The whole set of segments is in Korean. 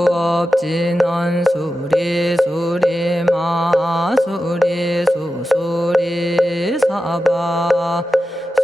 정구업진원 수리수리 마수리 수수리 사바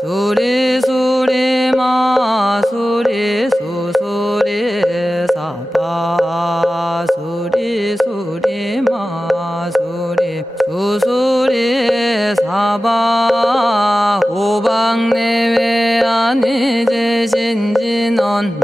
수리수리 마수리 수수리 사바 수리수리 마수리 수수리 사바 오방내외 아니제신진원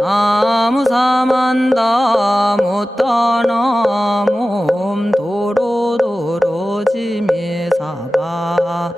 나무사만다 못다나 몸도로도로지미사바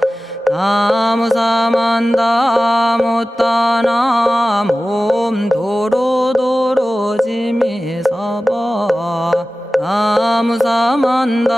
나무사만다 못다나 몸도로도로지미사바 나무사만다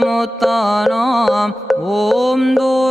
못다나 몸도로도로지미사바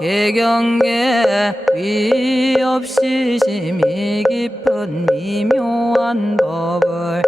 개경계 위없이 심히 깊은 미묘한 법을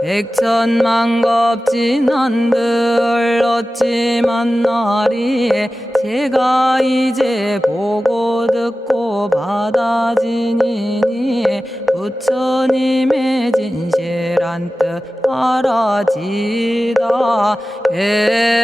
백천만겁진한들 어찌 만나리 제가 이제 보고 듣고 받아지니니 부처님의 진실한 뜻 알아지다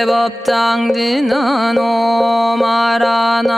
해법장지는 오마라나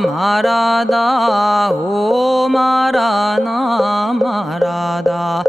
말하다 오마라나 말하다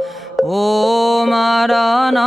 오마라나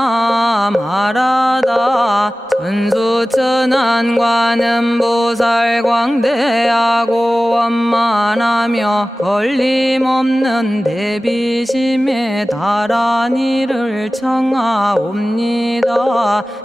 말하다 천수천안관음보살 광대하고 원만하며 걸림없는 대비심에 달한 이를 청하옵니다.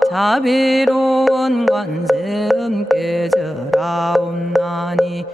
자비로운 관세음께 절하옵나니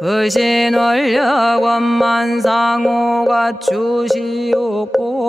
그신원력 원만상호가 주시옵고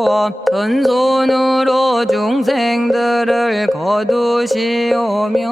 전손으로 중생들을 거두시오며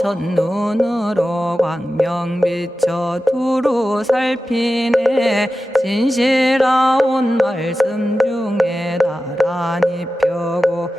첫눈으로 광명 비쳐 두루 살피네 진실하온 말씀 중에 나란히 펴고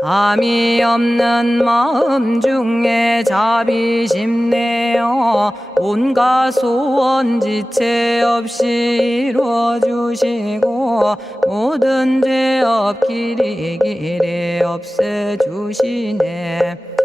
암이 없는 마음 중에 자비심 내어 온갖 소원 지체 없이 이루어주시고 모든 죄업 길이 없애주시네.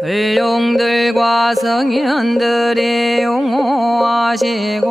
전룡들과 성현들이 용호하시고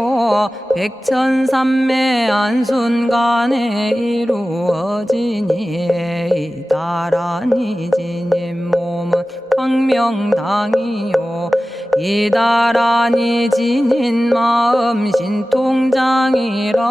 백천삼매 한순간에 이루어지니 이다라니 지님 몸은 광명당이요 이다라니 지닌 마음 신통장이라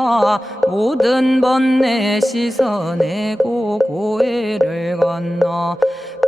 모든 번뇌 씻어내고 고해를 건너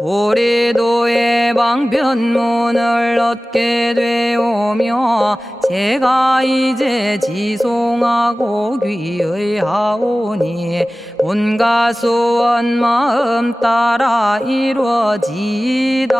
보리도의 방편문을 얻게 되오며 제가 이제 지송하고 귀의하오니 온갖 소원 마음 따라 이루어지다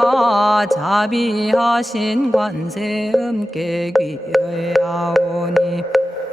자비하신 관세음께 귀의하오니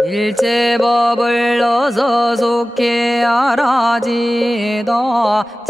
일체법을 어서 속히 알아지다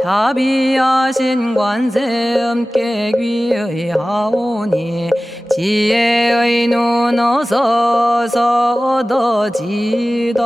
자비하신 관세음께 귀의하오니 지혜의 눈 어서 얻어지다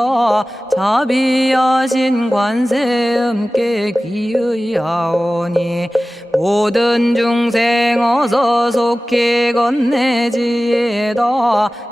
자비하신 관세음께 귀의하오니 모든 중생 어서 속히 건네지다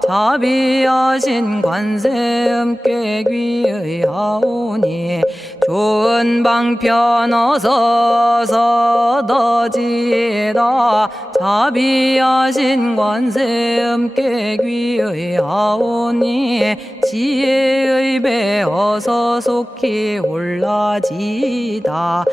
자비하신 관세음께 귀의하오니 좋은 방편 어서 얻어지다 자비하신 관세음께 귀의하오니 지혜의 배 어서 속히 올라지다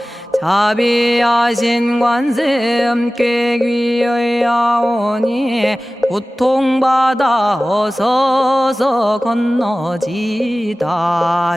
자비하신 관세음께 귀의하오니 고통받아 어서 건너지다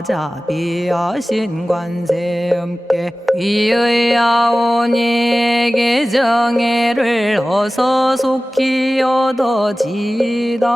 자비하신 관세음께 귀의하오니 개정애를 어서 속히 얻어지다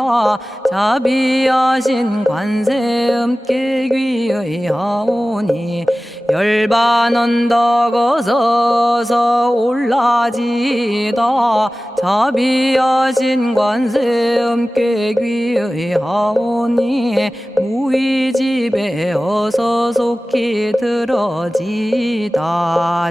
자비하신 관세음께 귀의하오니 열반 언덕 어서 올라지다 자비하신 관세음께 귀의하오니 무의집에 어서 속히 들어지다.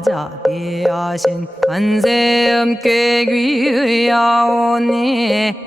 자비하신 관세음께 귀의하오니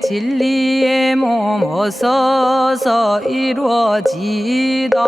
진리의 몸 어서서 이루어지다.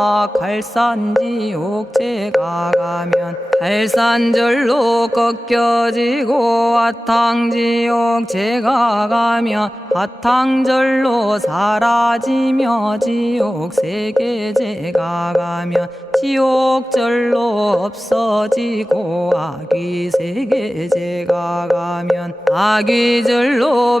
갈산지옥 제가 가면 갈산절로 꺾여지고 화탕지옥 제가 가면 화탕절로 사라지며 지옥세계 제가 가면 지옥절로 없어지고 아귀세계 제가 가면 아귀절로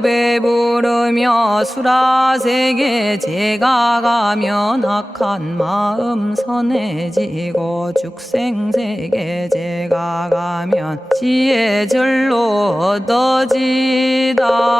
배부르며 수라세계 제가 가면 악한 마음 선해지고 죽생세계 제가 가면 지혜절로 얻어지다.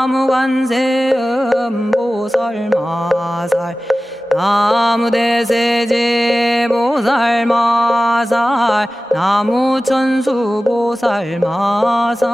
나무관세음 보살마살 나무대세제 보살마살 나무천수 보살마살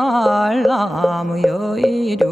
나무여의륜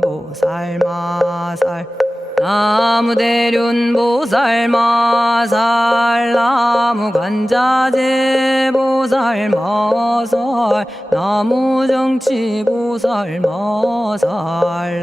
보살마살 나무대륜 보살마살 나무간자재 보살마살 나무정치 보살마살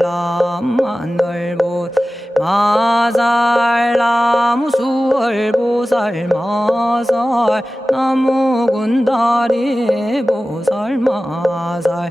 남만월보 마살 나무수월 보살마살 나무군다리 보살마살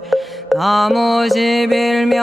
나무십일면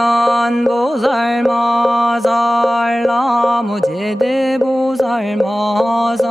보살마살 나무제대 보살마살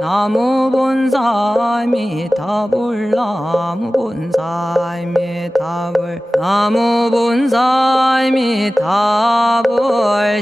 나무본사미타불 나무본사미타불 나무본사미타불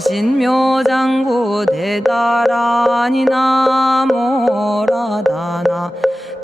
신묘장구 대다라니 나모라다나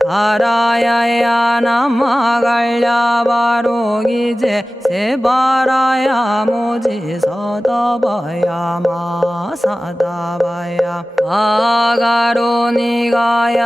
다라야야 남아갈야바로기제 세바라야 모지서다바야 마사다바야 아가로니가야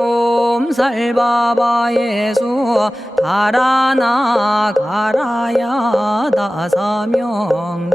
옴살바바 예수 다라나 가라야 다사명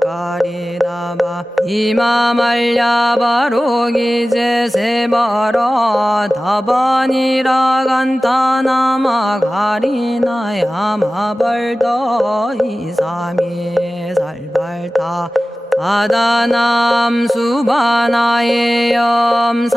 나마가리다바 이마말야바로기제 세바라 다바니라 간타나마 가리나야 마발더 이사미 살발타 바다남 수바나의 염살바보다남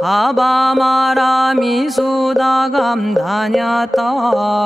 바바마라미 수다감다냐타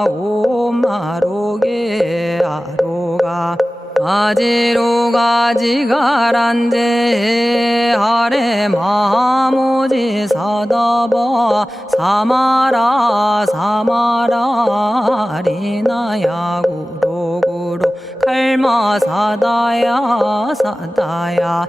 오마로게 아로가 아지로가지가란데 아래 마모지 사다바 사마라 사마라 리나야 구로구로 칼마 사다야 사다야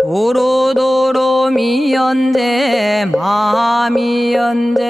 도로도로 미연제 마미연제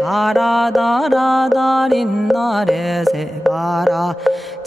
다라다라다린나레 세바라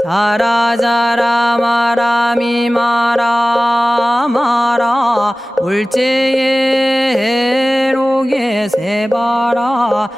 자라자라 마라미 마라 마라 울제에 로게 세바라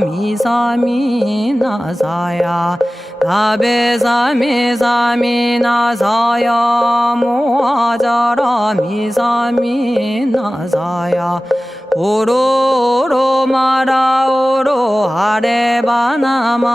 라미사미 나사야 나베사미 사미 나사야 모아자라 미사미 나사야 오로로 마라오로 아레바나마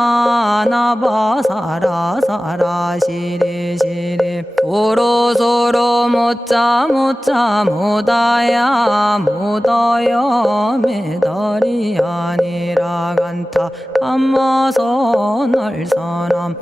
나바사라 사라 시리 시리 오로소로 못자 못자 못다야 못다야 메달이 아니라 간타 감마서 날선함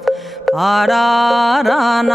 바라라나야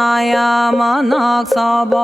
만학사바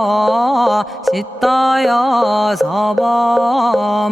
시타야 사바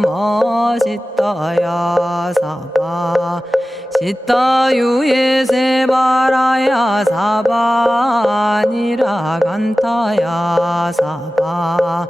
마시타야 사바 시타유에 세바라야 사바니라 간타야 사바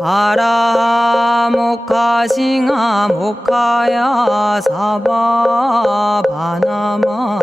바라 모카싱아 모카야 사바 바나마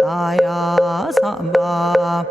따야 사바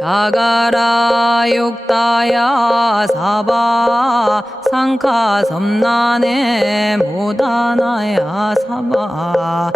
자가라 육다야 사바 상카 섬나네 모다나야 사바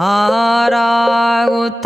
아라구타다라야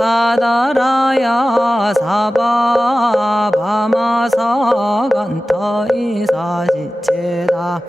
사바바마사간타 이사시체다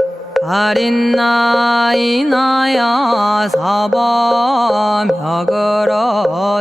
아린나이나야 사바며그러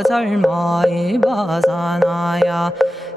절마이바사나야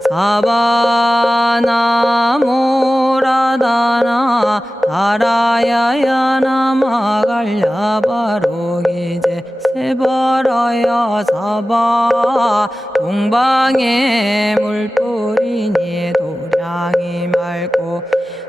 사바나모라다나 다라야야 나마갈야바로기제 세바라야 사바 동방에 물뿌리니 도량이 맑고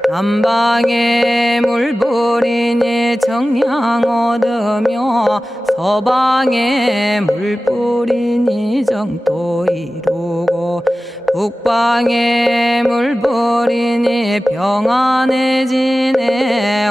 남방에 물뿌리니 정량 얻으며 서방에 물뿌리니 정토 이루고 북방에 물뿌리니 평안해지네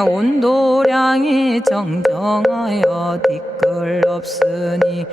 온도량이 정정하여 뒤끌 없으니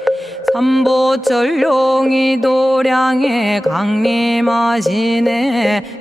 삼보철룡이 도량에 강림하시네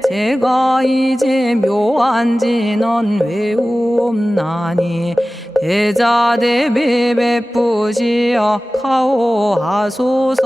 제가 이제 묘한 진언 외우옵나니 대자대비 베푸시어 카오하소서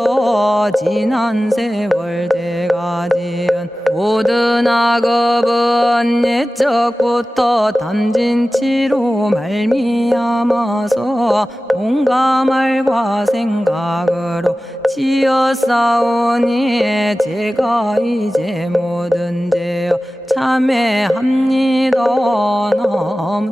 지난 세월 제가 지은 모든 악업은 옛적부터 탐진치로 말미암아서 온갖 말과 생각으로 지었사오니 제가 이제 모든 죄여 참회합니다. 너무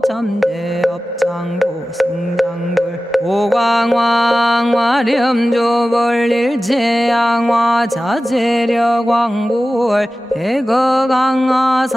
참죄업장부 승장불 오광왕 화렴조벌 일제양화 자재력왕불 백어강하사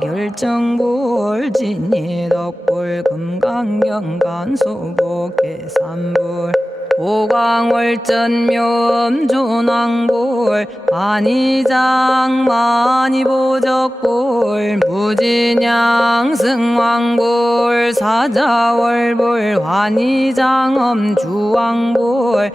결정불 진이덕불 금강경간소복 계산불 오광월전묘음존왕불 반의장 만이보적불 무진양승왕불 사자월불 환의장엄주왕불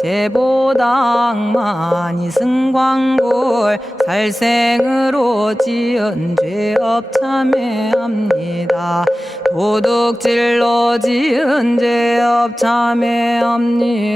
제보당 만이승광불 살생으로 지은 죄업 참회합니다. 도둑질로 지은 죄업 참회합니다.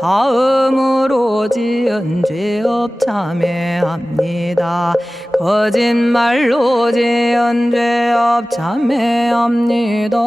사음으로 지은 죄업 참회합니다. 거짓말로 지은 죄업 참회합니다.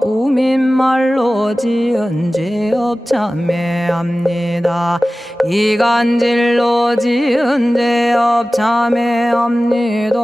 꾸민말로 지은 죄업 참회합니다. 이간질로 지은 죄업 참회합니다.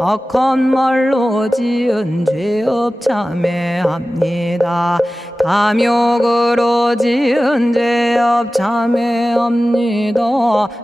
악한 말로 지은 죄업 참회합니다. 탐욕으로 지은 죄업 참회합니다.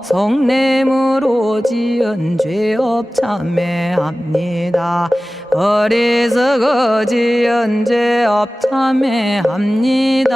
성냄으로 지은 죄업 참회합니다. 어리석어 지은 죄업 참회합니다.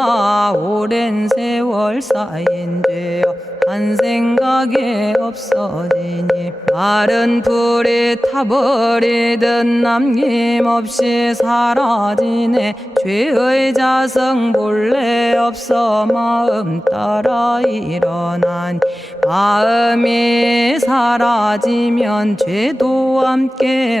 오랜 세월 쌓인 죄업 한 생각에 없어지니 마른 풀이 타버리듯 남김없이 사라지네. 죄의 자성 본래 없어 마음 따라 일어나니 마음이 사라지면 죄도 함께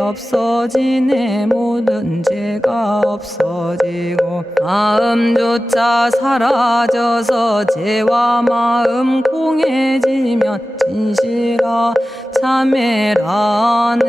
없어지네. 모든 죄가 없어지고 마음조차 사라져서 죄와 마음 공해지면 진실아 참회라네.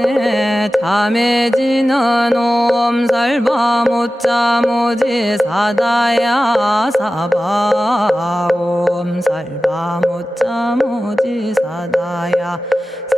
참해지는 옴살바 못자모지 사다야 사바 옴살바 못자모지 사다야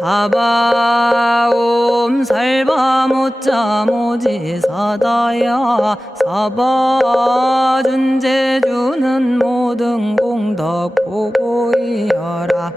사바 옴살바 못자모지 사다야 사바 준재주는 모든 공덕 보고이여라.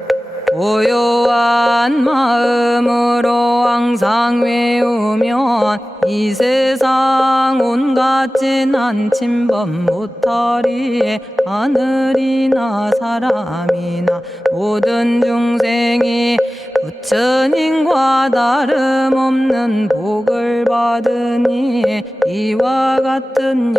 고요한 마음으로 항상 외우면 이 세상 온갖 진한 침범 못하리. 하늘이나 사람이나 모든 중생이 부처님과 다름없는 복을 받으니 이와 같은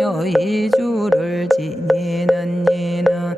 여의주를 지니는 이는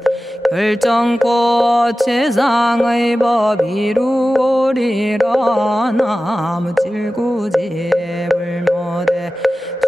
결정코 세상의 법 이루오리라. 나무질구지불모대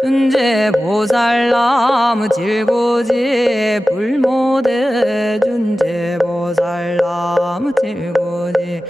준재보 보살나무 질고지 불모대준제 보살나무 질고지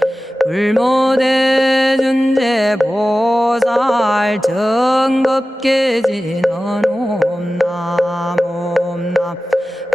불모대준제 보살 정법계지는 옴남 옴남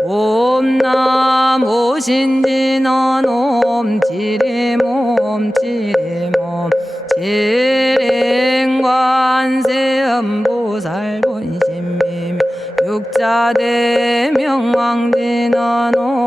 옴남 오신지는 옴지리몸 지리몸 지랭관세음보살 본심미묘 육자대명왕지는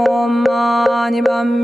옴마니밤매옴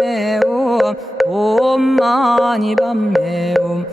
옴마니밤매옴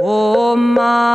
옴마니밤매옴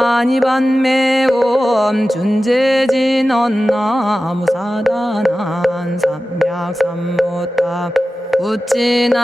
준재진언 나무사단한 삼약삼무타 우치남다냐타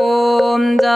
옴자레주레준제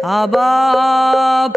사바부리몸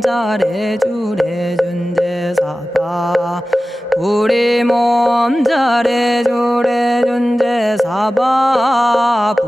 자레주레준제 사바부리몸 자레주레준제 사바부림제가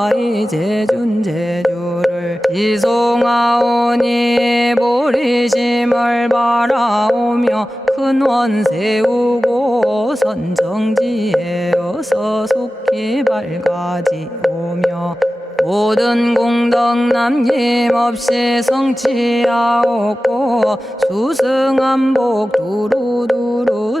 이제 준제주를 지송하오니 보리심을 바라오며 큰원 세우고 선정지에 어서 속히 밝아지오며 모든 공덕 남김없이 성취하옵고 수승한복 두루두루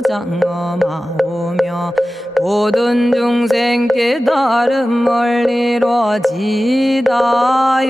장엄하오며 모든 중생 깨달음을 이루어지다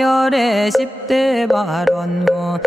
열의 10대 발원문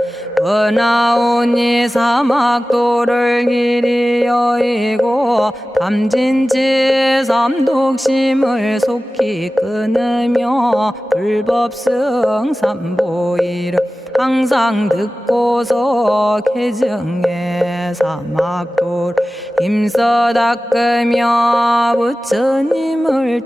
은하오니 사막도를 길이 여의고 담진치 삼독심을 속히 끊으며 불법승 삼보이를 항상 듣고서 개정해 사막도를 힘써 닦으며 부처님을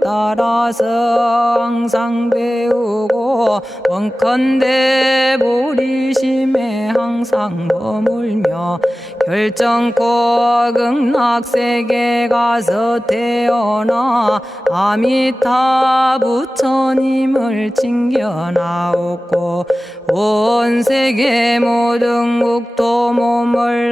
따라서 항상 배우고 원컨대 보리심에 항상 머물며 결정코 극락세계 가서 태어나 아미타 부처님을 칭견하옵고 온 세계 모든 국토 몸을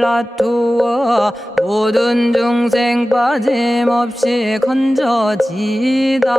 놔두어 모든 중생 빠짐없이 건져지다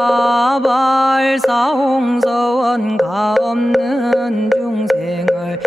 발사홍서원가 없는 중생을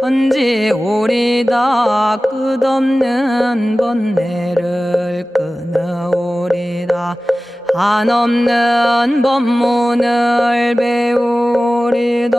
건지오리다 끝없는 번뇌를 끊어오리다 한없는 법문을 배우리다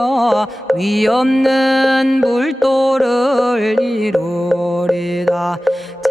위없는 불도를 이루리다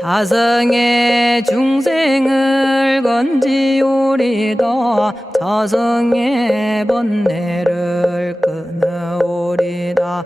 자성의 중생을 건지오리다 자성의 번뇌를 끊어오리다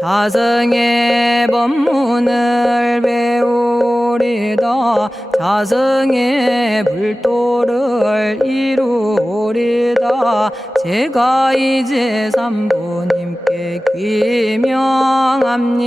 자성의 법문을 배우리다 자성의 불도를 이루리다 제가 이제 삼부님께 귀명합니다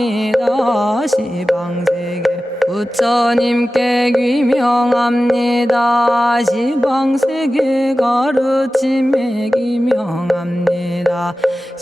시방세계 부처님께 귀명합니다 시방세계 가르침에 귀명합니다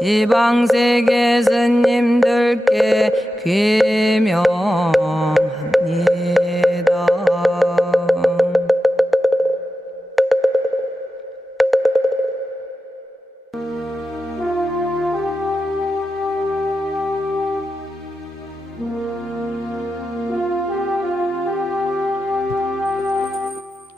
시방세계 스님들께 귀명합니다.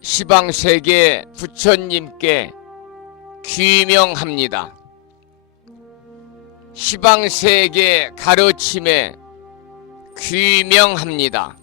시방세계 부처님께 귀명합니다. 시방세계 가르침에 귀명합니다.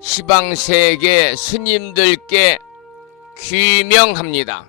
시방세계 스님들께 귀명합니다.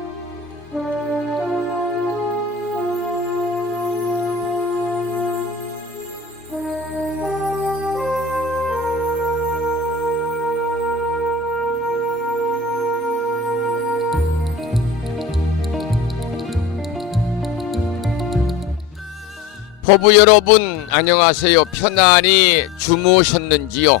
보부 여러분 안녕하세요. 편안히 주무셨는지요?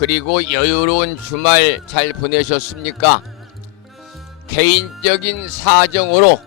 그리고 여유로운 주말 잘 보내셨습니까? 개인적인 사정으로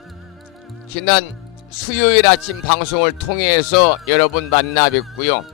지난 수요일 아침 방송을 통해서 여러분 만나 뵙고요.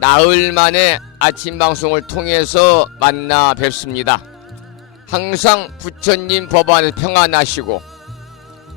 나흘 만에 아침 방송을 통해서 만나 뵙습니다. 항상 부처님 법안을 평안하시고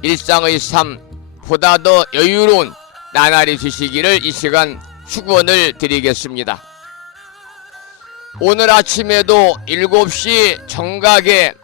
일상의 삶 보다 더 여유로운 나날이 되시기를 이 시간 축원을 드리겠습니다. 오늘 아침에도 7시 정각에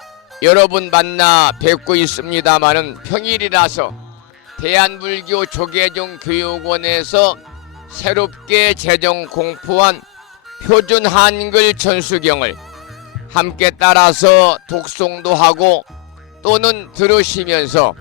여러분 만나 뵙고 있습니다마는 평일이라서 대한불교 조계종 교육원에서 새롭게 제정 공포한 표준 한글 전수경을 함께 따라서 독송도 하고 또는 들으시면서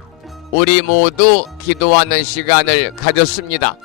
우리 모두 기도하는 시간을 가졌습니다.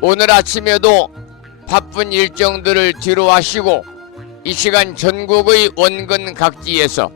오늘 아침에도 바쁜 일정들을 뒤로하시고 이 시간 전국의 원근 각지에서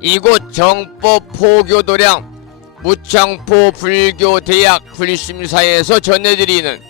이곳 정법 포교도량 무창포 불교대학 불심사에서 전해드리는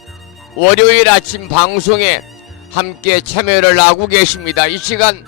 월요일 아침 방송에 함께 참여를 하고 계십니다. 이 시간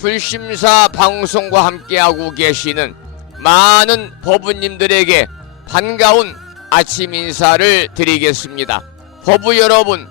불심사 방송과 함께하고 계시는 많은 법부님들에게 반가운 아침 인사를 드리겠습니다. 법부 여러분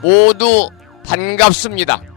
모두 반갑습니다.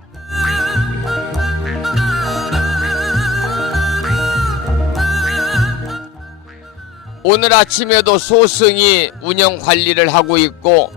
오늘 아침에도 소승이 운영 관리를 하고 있고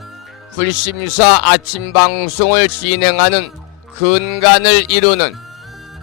불심사 아침 방송을 진행하는 근간을 이루는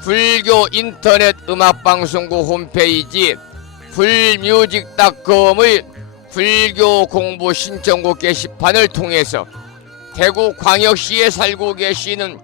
불교 인터넷 음악방송국 홈페이지 불뮤직닷컴의 불교 공부 신청곡 게시판을 통해서 대구광역시에 살고 계시는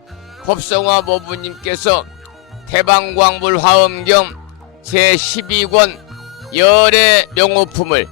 법성화 법부님께서 대방광불 화엄경 제12권 열의 명호품을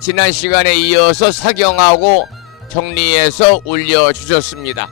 지난 시간에 이어서 사경하고 정리해서 올려주셨습니다.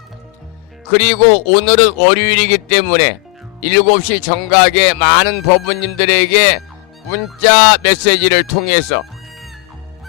그리고 오늘은 월요일이기 때문에 7시 정각에 많은 법부님들에게 문자 메시지를 통해서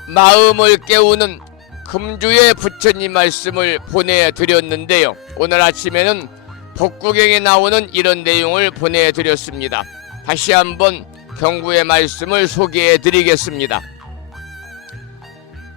마음을 깨우는 금주의 부처님 말씀을 보내드렸는데요. 오늘 아침에는 법구경에 나오는 이런 내용을 보내드렸습니다. 다시 한번 경구의 말씀을 소개해 드리겠습니다.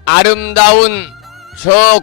아름다운 저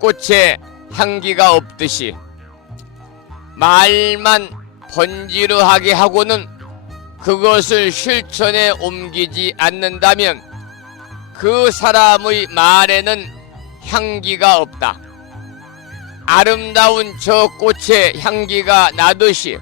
꽃에 향기가 없듯이 말만 번지르하게 하고는 그것을 실천에 옮기지 않는다면 그 사람의 말에는 향기가 없다. 아름다운 저 꽃에 향기가 나듯이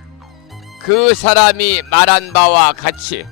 그 사람이 말한 바와 같이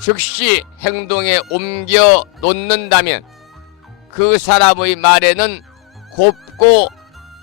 즉시 행동에 옮겨 놓는다면 그 사람의 말에는 곱고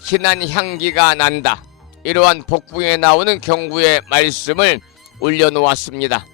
진한 향기가 난다. 이러한 법궁에 나오는 경구의 말씀을 올려놓았습니다.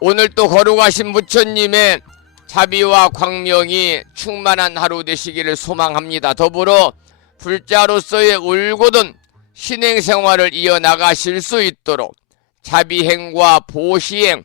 오늘 또 거룩하신 부처님의 자비와 광명이 충만한 하루 되시기를 소망합니다. 더불어 불자로서의 올곧은 신행생활을 이어나가실 수 있도록 자비행과 보시행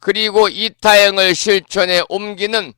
그리고 이타행을 실천에 옮기는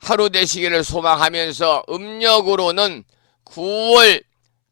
하루 되시기를 소망하면서 음력으로는 9월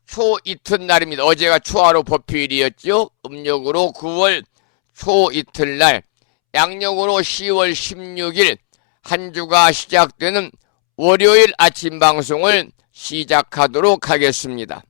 초 이튿날입니다. 어제가 초하루 법휴일이었죠. 음력으로 9월 초 이튿날, 양력으로 10월 16일 한 주가 시작되는 월요일 아침 방송을 시작하도록 하겠습니다.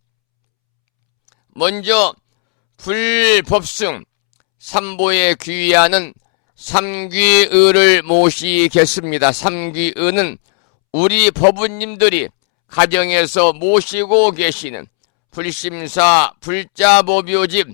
먼저 불법승 삼보에 귀의하는 삼귀의를 모시겠습니다. 삼귀의는 우리 법부님들이 가정에서 모시고 계시는 불심사 불자법요집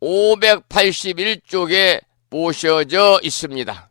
581쪽에 모셔져 있습니다.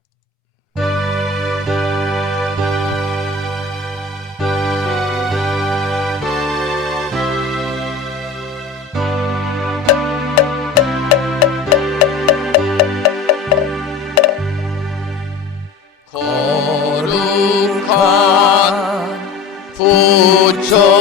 거룩한 부처님께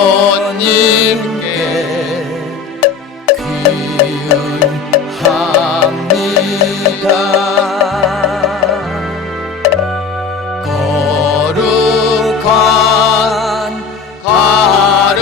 거룩한 가르침에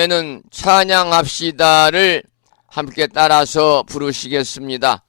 다음에는 찬양합시다를 함께 따라서 부르시겠습니다.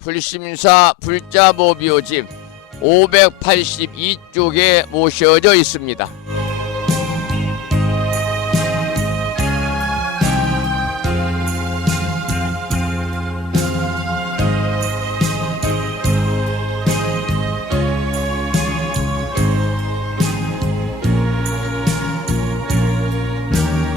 불심사 불자보비오집 582쪽에 모셔져 있습니다.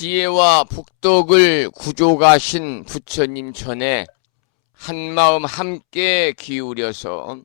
지혜와 복덕을 구족하신 부처님 전에 한마음 함께 기울여서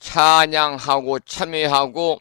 찬양하고 참회하고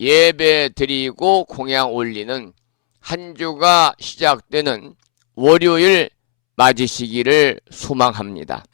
예배 드리고 공양 올리는 한 주가 시작되는 월요일 맞으시기를 소망합니다.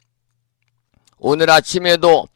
오늘 아침에도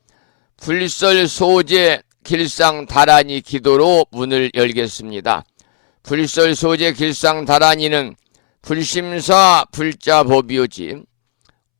불설소재 길상다란이 기도로 문을 열겠습니다. 불설소재 길상다란이는 불심사 불자법요집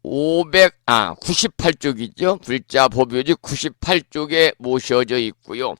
98쪽이죠. 불자법요집 98쪽에 모셔져 있고요.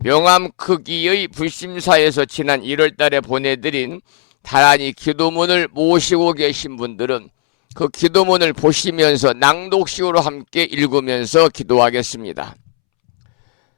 명암 크기의 불심사에서 지난 1월달에 보내드린 다란이 기도문을 모시고 계신 분들은 그 기도문을 보시면서 낭독식으로 함께 읽으면서 기도하겠습니다.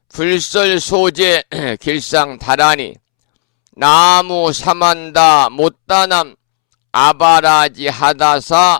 불설소재 길상다란이 나무 사만다 못다남 아바라지 하다사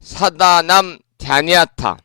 사다남 갸냐타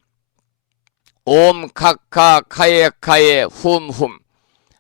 옴 카카 카예카예 훔훔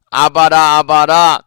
아바라 아바라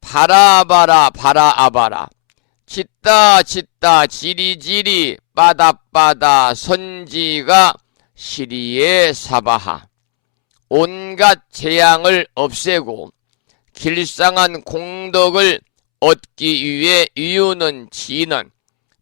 바라 아바라 바라 아바라 짓다 짓다 지리지리 빠다빠다 선지가 시리에 사바하 온갖 재앙을 없애고 길상한 공덕을 얻기 위해 이유는 지는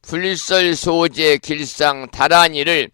불설소재 길상다란이를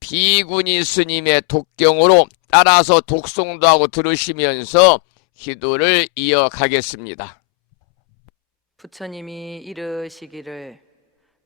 비구니 스님의 독경으로 따라서 독송도 하고 들으시면서 기도를 이어가겠습니다. 부처님이 이르시기를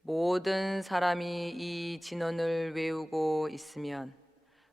모든 사람이 이 진언을 외우고 있으면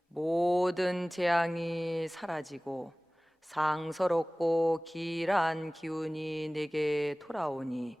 모든 재앙이 사라지고 상서롭고 길한 기운이 내게 돌아오니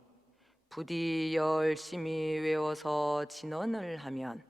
부디 열심히 외워서 진언을 하면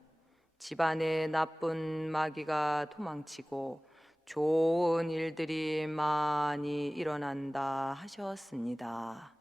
집안에 나쁜 마귀가 도망치고 좋은 일들이 많이 일어난다 하셨습니다.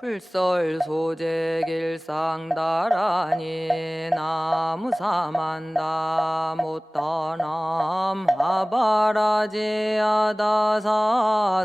풀설 소재 길상다라니 나무사만다 못다남 하바라지아다사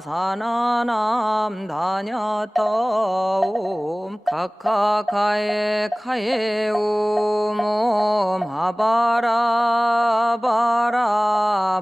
사나남 다냐타옴 카카카에 카에움옴 하바라바라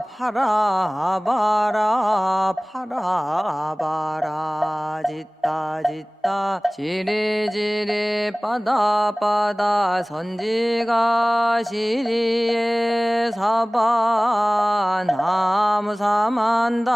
파라바라 파라바라 짓다 지리지리 빠다빠다 선지가 시리에 사바 나무사만다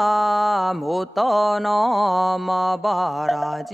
못떠넘어 바라지아다사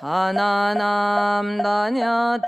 사나남 다냐타옴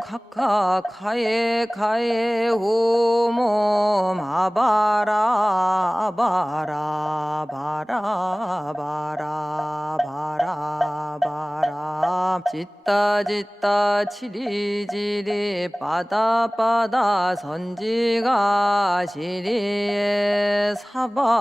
카카카에 카에 홈옴 아바라 바라 바라 바라 바라 바라 짓다 치리지리 빠다빠다 선지가 시리에 사바나무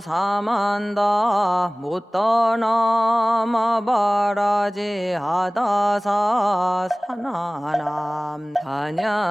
사만다 못떠넘어 바라지아다사 사나남 다냐타옴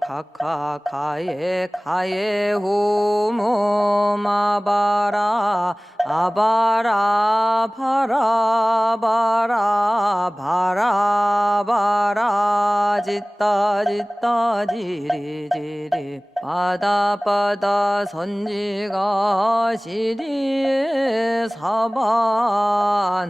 카카카에 카에 홈옴 아바라 아바라 바라 바라 바라 바라 짓다 지리지리 빠다빠다 선지가 시리에 사바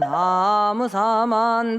나무사만다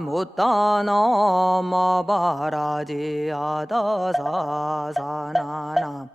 못떠넘어 바라지아다사 사나남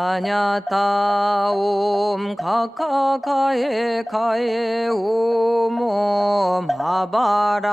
다냐타옴 카카카에 카에 홈옴 아바라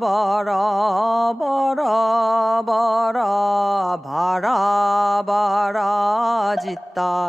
바라 바라 바라 바라 바라 짓다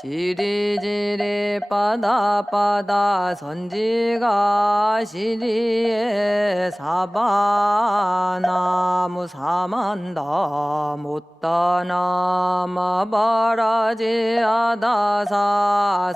지리지리 빠다빠다 선지가 시리에 사바 나무 사만다 못떠넘어 바라지아다사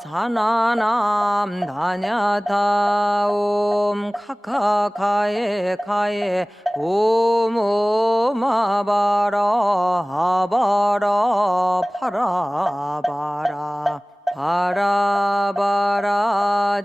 사나남 다냐타옴 카카카에 카에 옴옴 아바라 아바라 파라바라 바라바라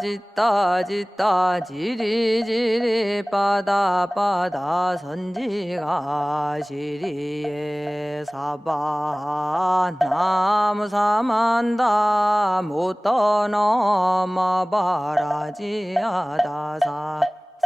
짓다 지리지리 빠다빠다 선지가 시리에 사바 나무사만다 못떠넘어 바라지아다사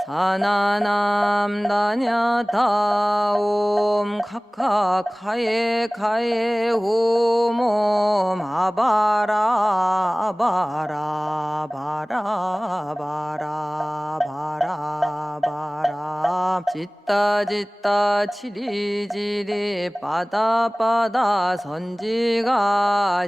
사나남 다냐타옴 카카카에 카에 홈옴 아바라 바라 바라 바라 바라 바라 짓다 치리지리 빠다빠다 선지가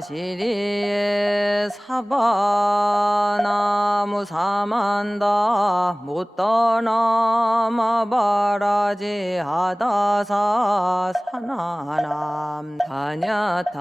시리에 사바 나무 사만다 못떠넘어 바라지아다사 사나남 다냐타옴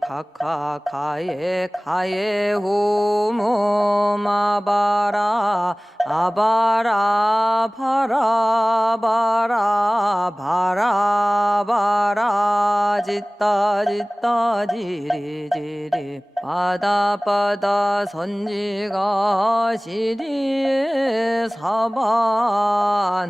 카카카에 카에 홈옴 아바라 아바라 바라 바라 바라 바라 짓다 지리지리 빠다빠다 선지가 시리에 사바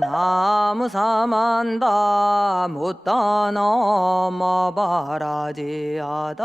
나무 사만다 못떠넘어 바라지아다사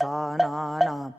사나남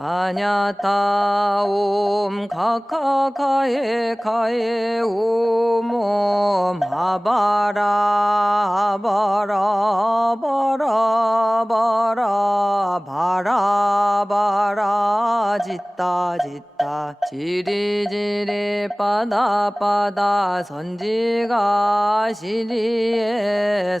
다냐타 옴 카카카에 카에 옴 하바라 하바라 바라 바라 바라 바라 짓다 짓다 지리지리 빠다 빠다 선지가 시리에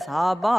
사바나무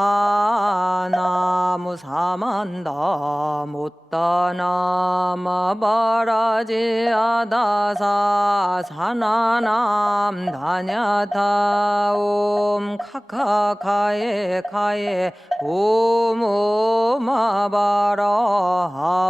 사만다 못다나 마바라지 아다사 사나남 다냐타 옴 카카카에 카에 옴 마바라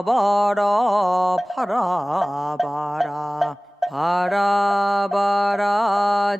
하바라 파라바라 바라바라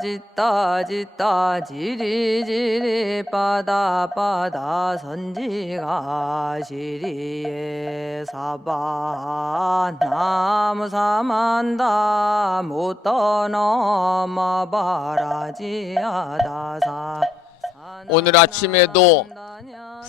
짓다 짓다 지리지리 빠다 빠다 선지가 시리에 사바 나무 사만다 못 떠넘어 바라지아다사. 오늘 아침에도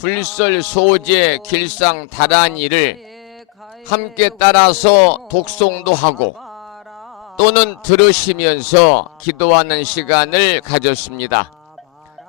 불설 소재 길상 다란이를 함께 따라서 독송도 하고 또는 들으시면서 기도하는 시간을 가졌습니다.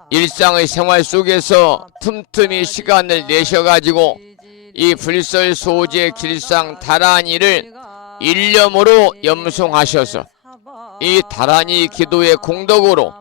일상의 생활 속에서 틈틈이 시간을 내셔가지고 이 불설 소재 길상 다란이를 일념으로 염송하셔서 이 다란이 기도의 공덕으로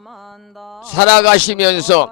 살아가시면서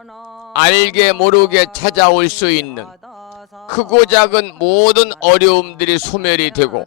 알게 모르게 찾아올 수 있는 크고 작은 모든 어려움들이 소멸이 되고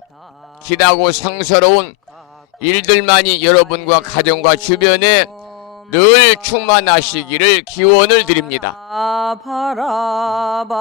길하고 상서로운 일들만이 여러분과 가정과 주변에 늘 충만하시기를 기원을 드립니다. 바라바라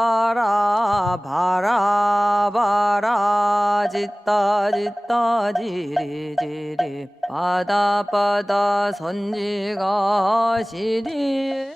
바라바라 짓다 짓다 지리지리 바다 바다 선지가 시리.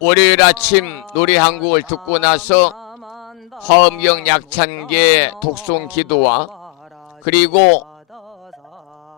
월요일 아침 노래 한 곡을 듣고 나서 화엄경 약찬계 독송 기도와 그리고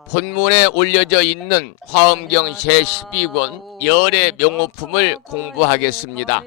본문에 올려져 있는 화엄경 제12권 열의 명호품을 공부하겠습니다.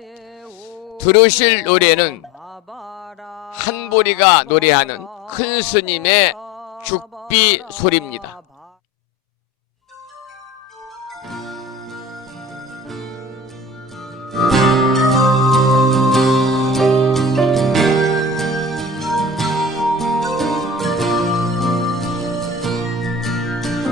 들으실 노래는 한보리가 노래하는 큰 스님의 죽비 소리입니다.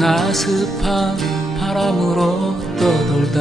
나습한 바람으로 떠돌다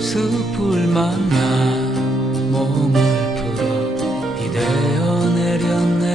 숲을 만나 몸을 풀어 기대어 내렸네.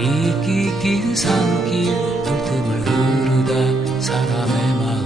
이기 긴 산길 틈틈을 흐르다 사람의 마을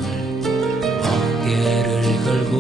어깨를 걸고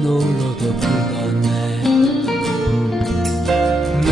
놀러도 불렀네. 나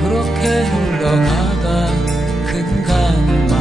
그렇게 흘러가다 큰 강만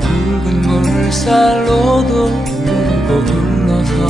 붉은 물살로도 흐르고 흘러서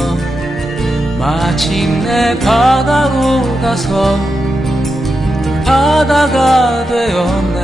마침내 바다로 가서 바다가 되었네.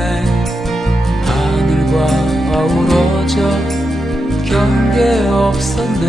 하늘과 어우러져 경계 없었네.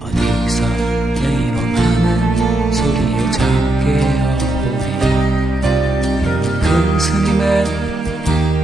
어디서 내 이놈하는 소리에 잠겨요. 큰 스님의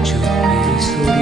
죽비 소리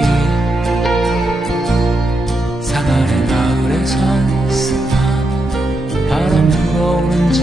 상아래 마을에 선스만 바람 불어오는지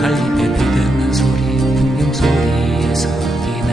갈림에 비듣는 소리 풍경 소리에 섞이네.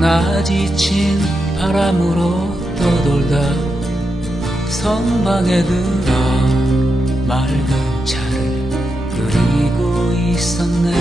나 지친 바람으로 떠돌다 성방에 들어 맑은 차를 끓이고 있었네.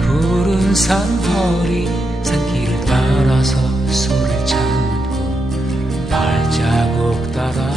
푸른 산허리 산길을 따라서 소를 찾고 발자국 따라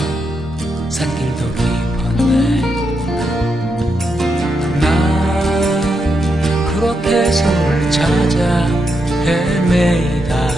산길도 깊었네. 난 그렇게 소를 찾아 헤매이다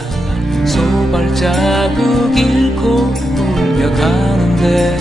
소발자국 잃고 울며 가는데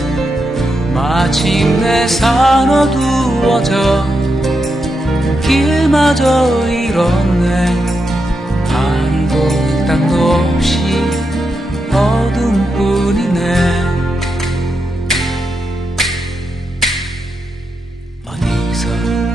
마침내 산 어두워져 길마저 잃었네. 하늘도 땅도 없이 어둠뿐이네. 어디서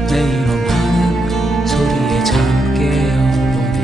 내 이름하는 소리에 잠 깨어보니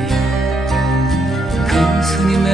큰 스님의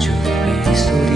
주비 소리,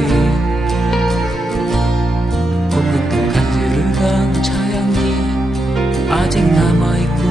꽃끝도 간지르던 차향기 아직 남아있고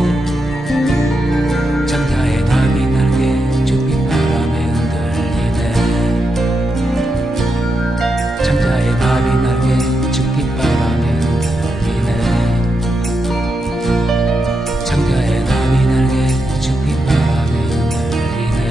장자의 나비 날개 주빛 바람에 흔들리네. 장자의 나비 날개 주빛 바람에 흔들리네. 장자의 나비 날개 주빛 바람에 흔들리네.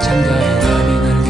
장자의 나비 날개 주빛 바람에 흔들리네. 장자의 나비 날개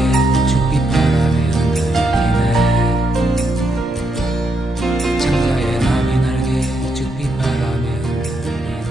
주빛 바람에 흔들리네. 장자의 나비 날개 주빛 바람에 흔들리네.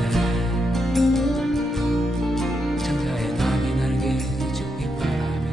장자의 나비 날개 주빛 바람에.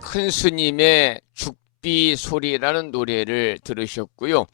큰 스님의 죽비 소리라는 노래를 들으셨고요.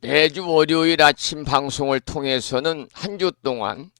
매주 월요일 아침 방송을 통해서는 한 주 동안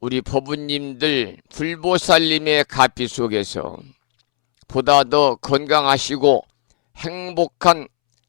우리 법우님들 불보살님의 가피 속에서 보다 더 건강하시고 행복한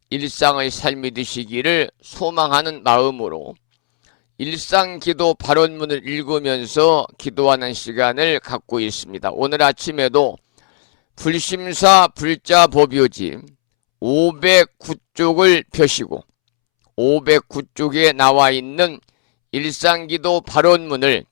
일상의 삶이 되시기를 소망하는 마음으로 일상기도 발언문을 읽으면서 기도하는 시간을 갖고 있습니다. 오늘 아침에도 불심사 불자법요지 509쪽을 펴시고 509쪽에 나와 있는 일상기도 발언문을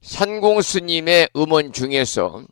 산공스님의 음원 중에서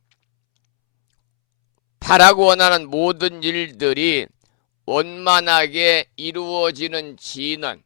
바라고 원하는 모든 일들이 원만하게 이루어지는 진언,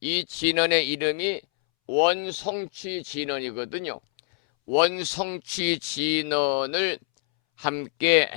이 진언의 이름이 원성취 진언이거든요. 원성취 진언을 함께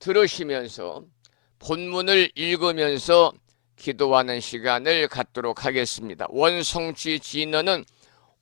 들으시면서 본문을 읽으면서 기도하는 시간을 갖도록 하겠습니다. 원성취 진언은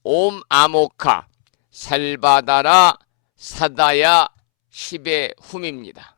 옴 아모카 살바다라 사다야 시베 훔입니다.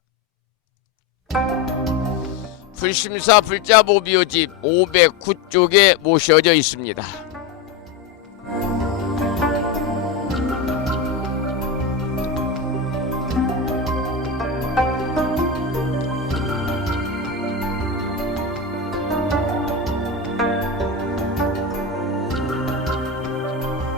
불심사 불자보비오집 509쪽에 모셔져 있습니다.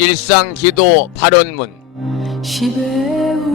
일상기도 발언문 시베우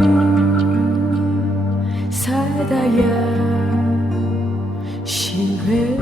사다야 시베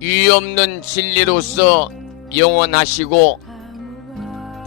유없는 진리로서 영원하시고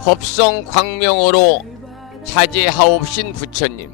법성 광명으로 자제하옵신 부처님,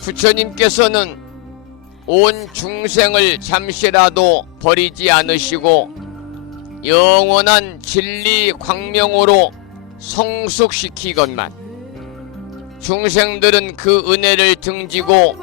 부처님께서는 온 중생을 잠시라도 버리지 않으시고 영원한 진리 광명으로 성숙시키건만 중생들은 그 은혜를 등지고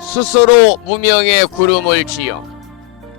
스스로 무명의 구름을 지어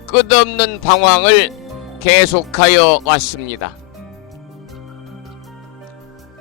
끝없는 방황을 계속하여 왔습니다.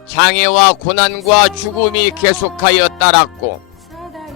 장애와 고난과 죽음이 계속하여 따랐고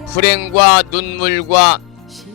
불행과 눈물과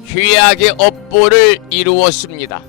죄악의 업보를 이루었습니다.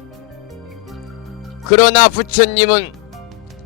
그러나 부처님은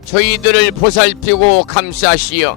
저희들을 보살피고 감싸시어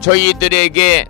저희들에게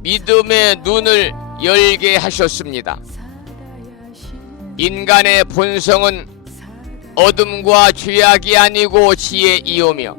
믿음의 눈을 열게 하셨습니다. 인간의 본성은 어둠과 죄악이 아니고 지혜이오며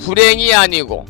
불행이 아니고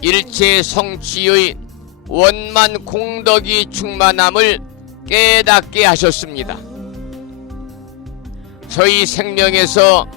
일체 성취의 원만 공덕이 충만함을 깨닫게 하셨습니다. 저희 생명에서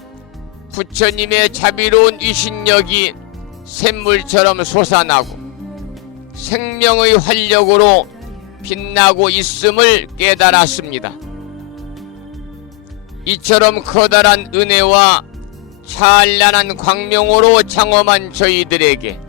부처님의 자비로운 위신력이 샘물처럼 솟아나고 생명의 활력으로 빛나고 있음을 깨달았습니다. 이처럼 커다란 은혜와 찬란한 광명으로 장엄한 저희들에게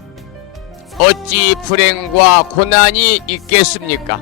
어찌 불행과 고난이 있겠습니까?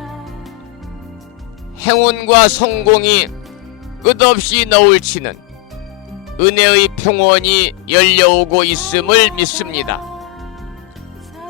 행운과 성공이 끝없이 너울치는 은혜의 평원이 열려오고 있음을 믿습니다.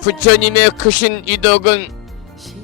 부처님의 크신 위덕은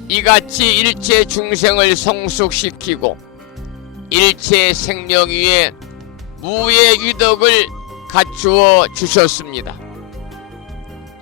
이같이 일체 중생을 성숙시키고 일체 생명 위에 무의 위덕을 갖추어 주셨습니다.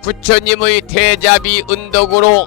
부처님의 대자비 은덕으로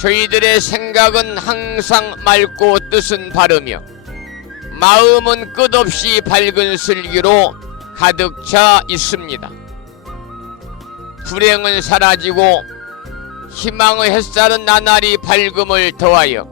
저희들의 생각은 항상 맑고 뜻은 바르며 마음은 끝없이 밝은 슬기로 가득 차 있습니다. 불행은 사라지고 희망의 햇살은 나날이 밝음을 더하여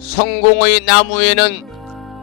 성공의 나무에는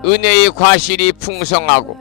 은혜의 과실이 풍성하고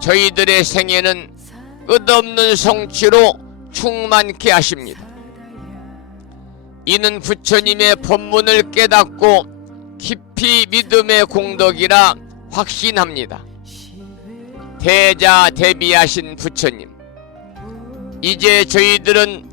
저희들의 생애는 끝없는 성취로 충만케 하십니다. 이는 부처님의 법문을 깨닫고 깊이 믿음의 공덕이라 확신합니다. 대자대비하신 부처님, 이제 저희들은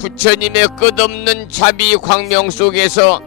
부처님의 끝없는 자비 광명 속에서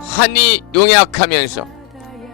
환히 용약하면서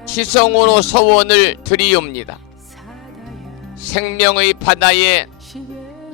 지성으로 서원을 드리옵니다. 생명의 바다에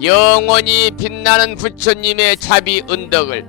영원히 빛나는 부처님의 자비 은덕을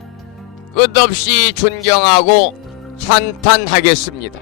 끝없이 존경하고 찬탄하겠습니다.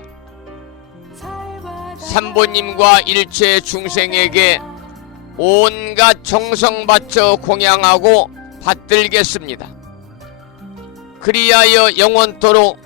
삼보님과 일체 중생에게 온갖 정성 바쳐 공양하고 받들겠습니다. 그리하여 영원토록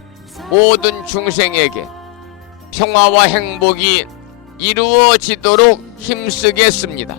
모든 중생에게 평화와 행복이 이루어지도록 힘쓰겠습니다.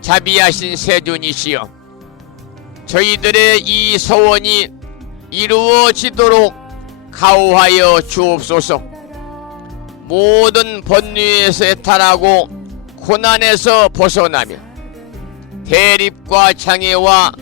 자비하신 세존이시여, 저희들의 이 서원이 이루어지도록 가호하여 주옵소서. 모든 번뇌에서 해탈하고 고난에서 벗어나며 대립과 장애와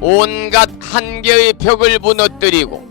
온갖 한계의 벽을 무너뜨리고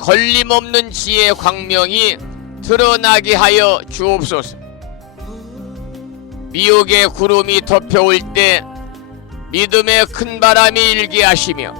걸림없는 지혜의 광명이 드러나게 하여 주옵소서. 미혹의 구름이 덮여올 때 믿음의 큰 바람이 일게 하시며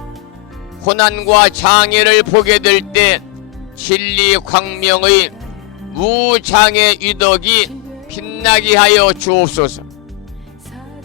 고난과 장애를 보게 될 때 진리 광명의 무장애 위덕이 빛나게 하여 주옵소서.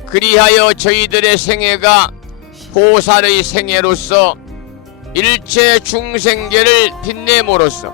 그리하여 저희들의 생애가 보살의 생애로서 일체 중생계를 빛냄으로써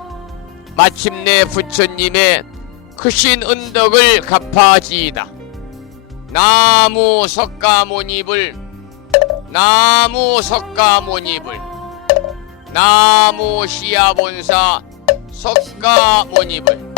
마침내 부처님의 크신 은덕을 갚아지이다. 나무 석가모니불, 나무 석가모니불, 나무 시야본사 석가모니불.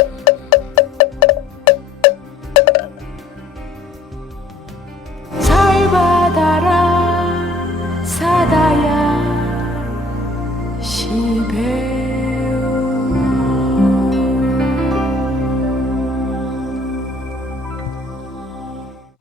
잘 받아라 사다야 시배우.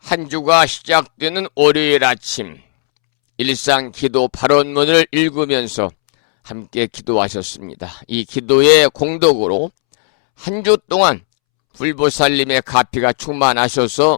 한 주가 시작되는 월요일 아침, 일상 기도 발언문을 읽으면서 함께 기도하셨습니다. 이 기도의 공덕으로 한 주 동안 불보살님의 가피가 충만하셔서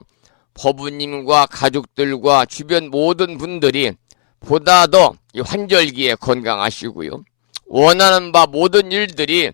법부님과 가족들과 주변 모든 분들이 보다 더 환절기에 건강하시고요, 원하는 바 모든 일들이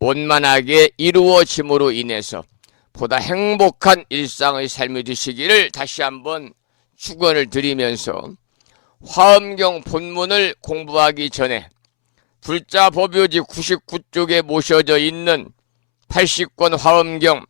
원만하게 이루어짐으로 인해서 보다 행복한 일상의 삶이 되시기를 다시 한번 축원을 드리면서 화엄경 본문을 공부하기 전에 불자 법요지 99쪽에 모셔져 있는 80권 화엄경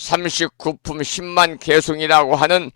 39품 10만 개송이라고 하는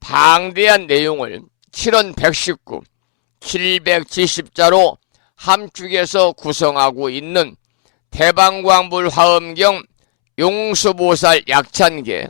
방대한 내용을 7원 119, 770자로 함축해서 구성하고 있는 대방광불 화엄경 용수보살 약찬계,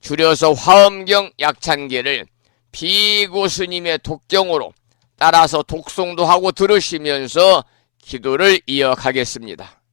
줄여서 화엄경 약찬계를 비고 스님의 독경으로 따라서 독송도 하고 들으시면서 기도를 이어가겠습니다.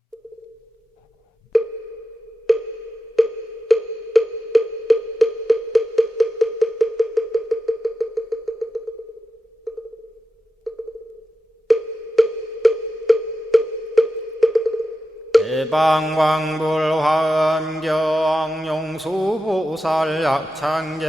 대방광불 화엄경 용수보살 약찬계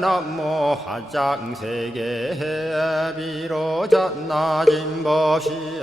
남모 화장세계 비로잔나진 법시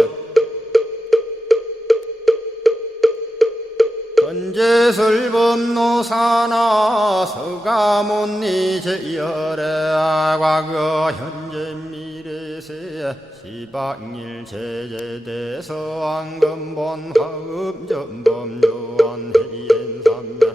현재설법노사나 서가몬니 제열의 과거 현재 미래세 시방일 제제대서 왕금본 화음전범요한 해연삼야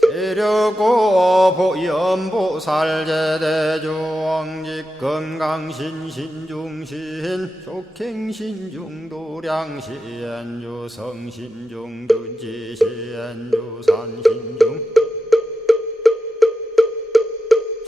세력고 보연보살 제대주왕직 건강신신중신 족행신중도량신 유성신중 주지신 유산신중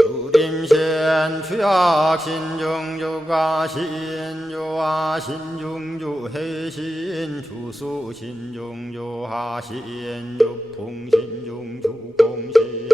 주림신 주약신중 주가신 주하신중 주해신 주수신중 주하신 주풍신중 주공신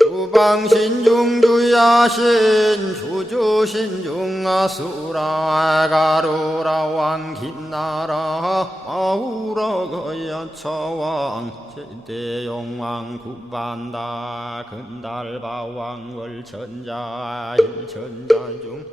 주방신중 주야신 주주신중 아수라 가루라 왕긴나라 아우라 거야차왕 제대용왕 구반다 근달바왕 월천자 일천자중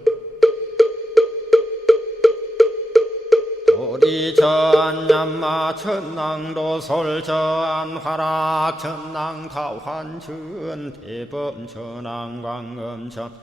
도리천냠마 천낭도솔천 화락 천낭타환천 대범천왕 광음천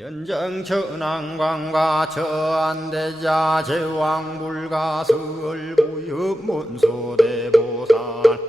변정천왕광과 천대자 제왕불가 설부엽문소대보살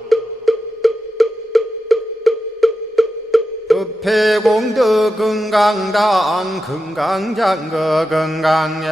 급회공덕 금강당 금강장거 금강예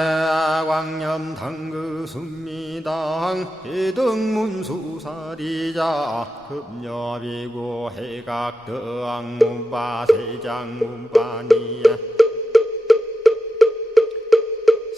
광염당그 순미당 해등문수사리자 급여비고 해각덕 문바세장 문바니야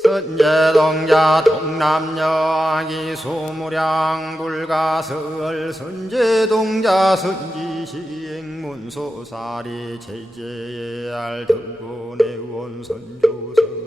선제동자 동남여기 소무량 불가설 선제동자 선지시행문소사리 제제알 등군의원 선조성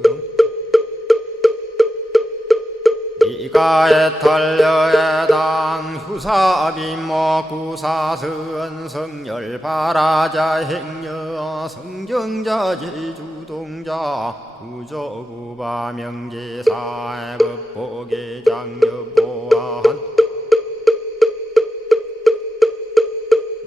이가에 탈려에당 후사비모 구사선 성열바라자 행여 성정자 제주동자 구조구바 명제사 법보계장 여보한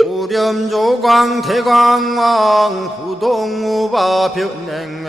우렴조광 대광왕 부동우바 변냉매우바라와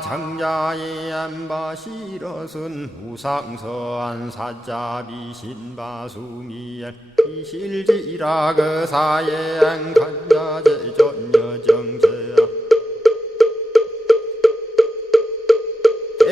장자이 안바시러슨 우상서안 사자비 신바수미엘 이실지라 그 사예안 간자제 전여정제야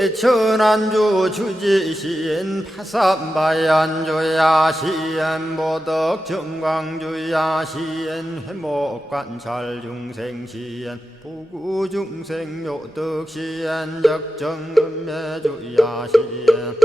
대천안주 주지시엔 파산바얀주야 시엔 보덕 정광주야 시엔 회목관찰 중생시엔 부구중생 묘덕시엔 적정음매주야 시엔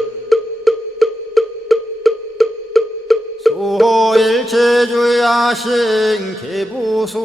수호일체주야신 개부수화주야신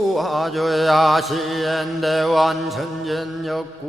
대완천전역구호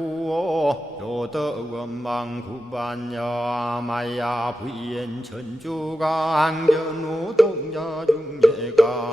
요덕원망구반여마야 부인 천주가 안견우 동자중예가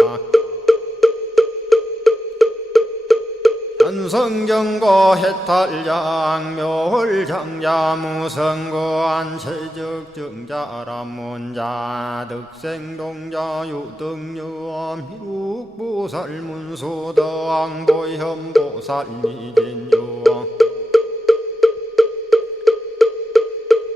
현성경고 해탈장 묘홀장자 무성고안 체적정자람문자 득생동자 유등유엄 희룩보살문소덕 보현보살미진유엄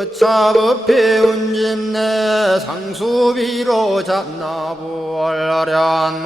여차법회 운집내 상수비로 잡나부얼련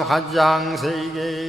화장세계에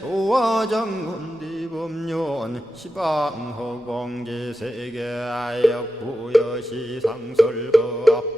조화정군디법륜 시방허공제세계 아역부여시상설법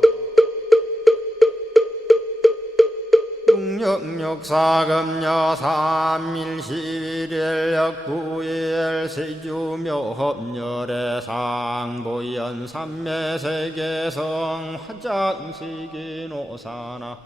육력사금여 3일11일 역부일 세주묘법열의 상보연 삼매세계성 화장세계노사나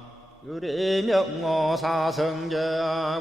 의례명어사성제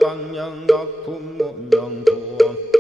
광명각품문명부엄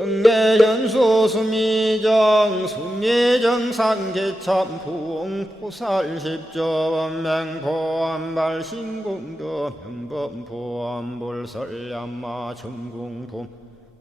정례현수 수미정 수미정상계참풍 포살십조원맹포암발 신공도 명범포암불설야마 천궁품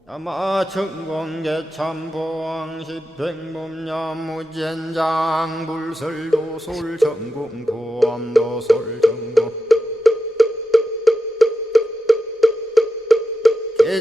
야마천공계참포항 십행범야무젠장 불설도솔 천궁포암도솔 천궁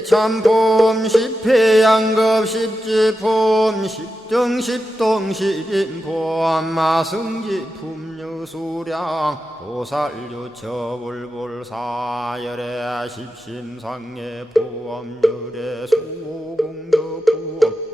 참폼 십회양급 십지폼 십정십동 십인포 마승지품 유수량 보살유처불불사열의 십심상의 포함율의 수공덕부엄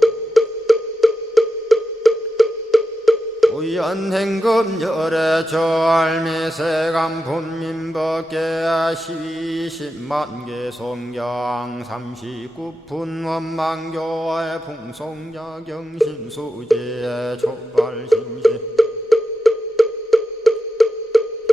오연행급열의 저알미세간품민법계 12십만개 송경 39분 원망교의 풍송야경신수지의 촉발신시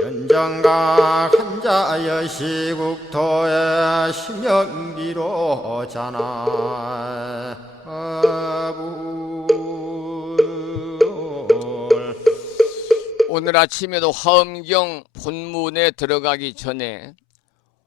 현정각 한자여 시국토의 심영기로 자나 오늘 아침에도 화엄경 본문에 들어가기 전에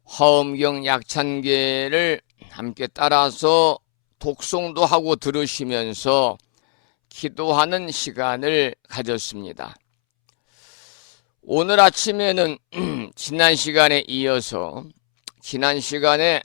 화엄경 약찬계를 함께 따라서 독송도 하고 들으시면서 기도하는 시간을 가졌습니다. 오늘 아침에는 지난 시간에 이어서 지난 시간에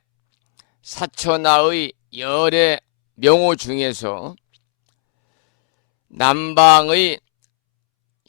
사천하의 열의 명호 중에서 남방의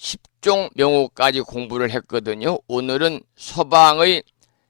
10종 명호까지 공부를 했거든요. 오늘은 서방의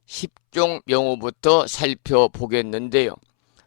10종 명호부터 살펴보겠는데요.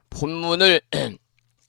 본문을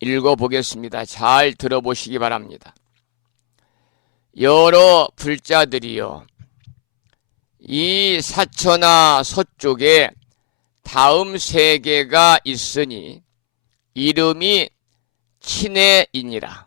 읽어보겠습니다. 잘 들어보시기 바랍니다. 여러 불자들이여, 이 사천하 서쪽에 다음 세 개가 있으니 이름이 친해이니라.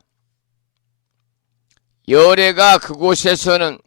열애가 그곳에서는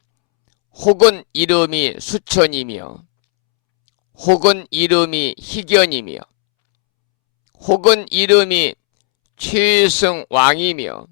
혹은 이름이 수천이며 혹은 이름이 희견이며 혹은 이름이 최승왕이며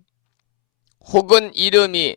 혹은 이름이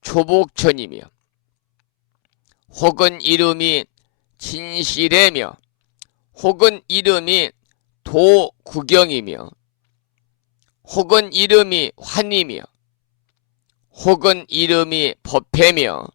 조복천이며 혹은 이름이 진실애며 혹은 이름이 도구경이며 혹은 이름이 환이며 혹은 이름이 법회며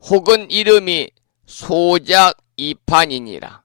혹은 이름이 소작이판이니라.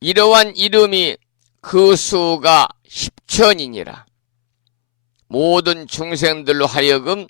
이러한 이름이 그 수가 10천이니라. 모든 중생들로 하여금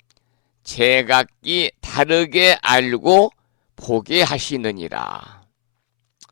제각기 다르게 알고 보게 하시느니라.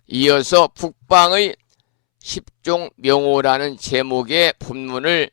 이어서 북방의 10종 명호라는 제목의 본문을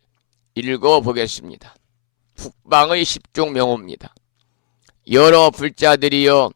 읽어보겠습니다. 북방의 10종 명호입니다. 여러 불자들이여,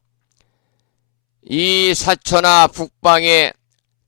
이 사천하 북방에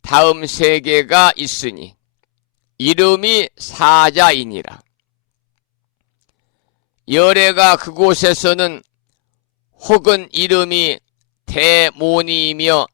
다음 세 개가 있으니 이름이 사자이니라. 열애가 그곳에서는 혹은 이름이 대모니이며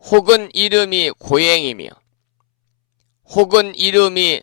혹은 이름이 고행이며 혹은 이름이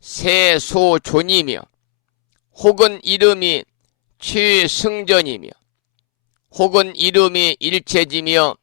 세소존이며 혹은 이름이 최승전이며 혹은 이름이 일체지며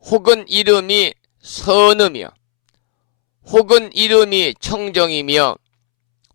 혹은 이름이 선음이며 혹은 이름이 청정이며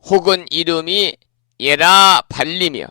혹은 이름이 예라발리며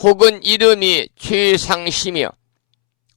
혹은 이름이 최상시며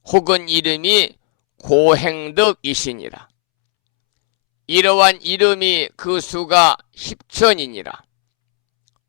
혹은 이름이 고행덕이시니라. 이러한 이름이 그 수가 십천이니라.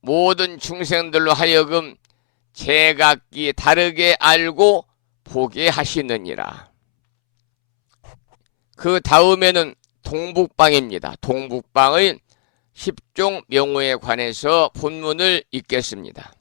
모든 중생들로 하여금 제각기 다르게 알고 보게 하시느니라. 그 다음에는 동북방입니다. 동북방의 10종 명호에 관해서 본문을 읽겠습니다.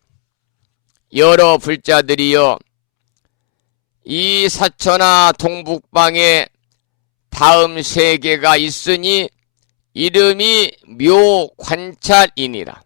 여러 불자들이여, 이 사천하 동북방에 다음 세 개가 있으니 이름이 묘관찰이니라.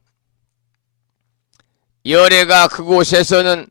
열애가 그곳에서는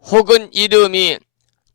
혹은 이름이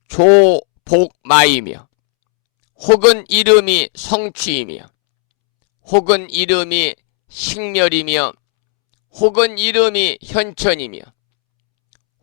조복마이며, 혹은 이름이 성취이며, 혹은 이름이 식멸이며, 혹은 이름이 현천이며,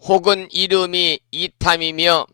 혹은 이름이 이탐이며,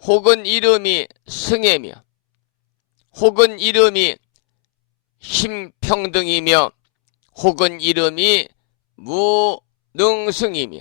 혹은 이름이 승애며, 혹은 이름이 심평등이며, 혹은 이름이 무능승이며,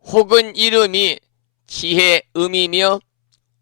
혹은 이름이 지혜음이며,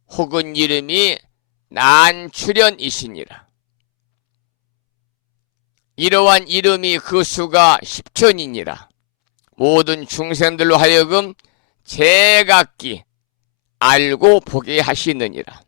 혹은 이름이 난출현이시니라. 이러한 이름이 그 수가 십천이니라. 모든 중생들로 하여금 제각기 알고 보게 하시느니라.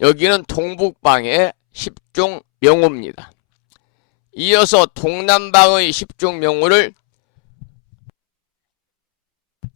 여기는 동북방의 10종 명호입니다. 이어서 동남방의 10종 명호를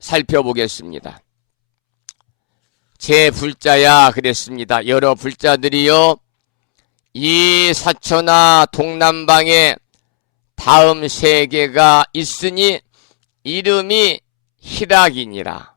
살펴보겠습니다. 제 불자야 그랬습니다. 여러 불자들이여, 이 사천하 동남방에 다음 세 개가 있으니 이름이 희락이니라.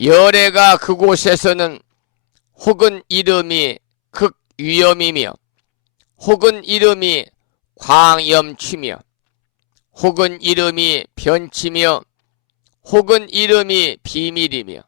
열애가 그곳에서는 혹은 이름이 극위엄이며, 혹은 이름이 광염치며, 혹은 이름이 변치며, 혹은 이름이 비밀이며,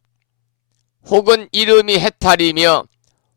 혹은 이름이 해탈이며,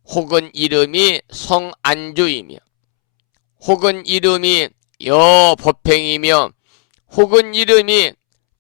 혹은 이름이 성안주이며, 혹은 이름이 여법행이며, 혹은 이름이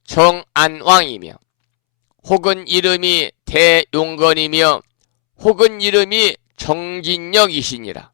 정안왕이며, 혹은 이름이 대용건이며, 혹은 이름이 정진력이시니라.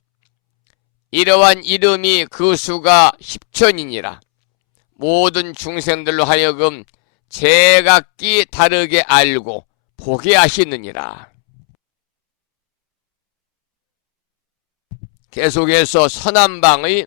이러한 이름이 그 수가 십천이니라. 모든 중생들로 하여금 제각기 다르게 알고 보게 하시느니라. 계속해서 서남방의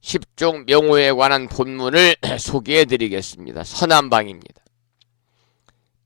10종 명호에 관한 본문을 소개해 드리겠습니다. 서남방입니다.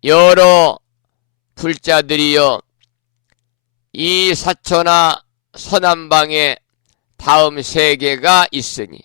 여러 불자들이여, 이 사천하 서남방에 다음 세 개가 있으니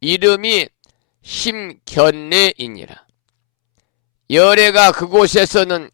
이름이 심견례이니라. 열애가 그곳에서는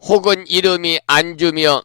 혹은 이름이 안주며,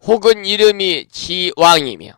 혹은 이름이 지왕이며,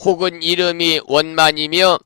혹은 이름이 원만이며,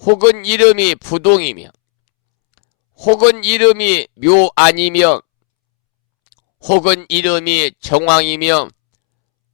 혹은 이름이 부동이며, 혹은 이름이 묘안이며, 혹은 이름이 정왕이며,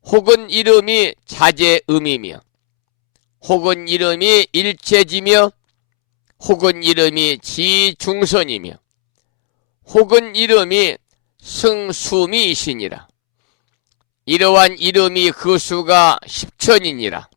혹은 이름이 자제음이며, 혹은 이름이 일체지며, 혹은 이름이 지중선이며, 혹은 이름이 승수미이시니라. 이러한 이름이 그 수가 십천이니라.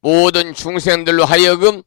모든 중생들로 하여금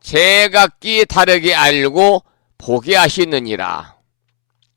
제각기 다르게 알고 보게 하시느니라.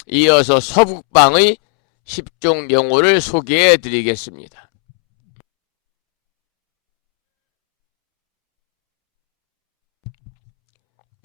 이어서 서북방의 10종 명호를 소개해 드리겠습니다.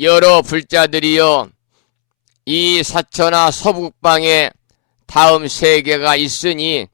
여러 불자들이여, 이 사천하 서북방에 다음 세 개가 있으니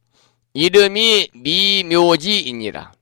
이름이 미묘지이니라.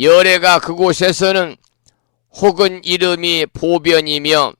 열애가 그곳에서는 혹은 이름이 보변이며,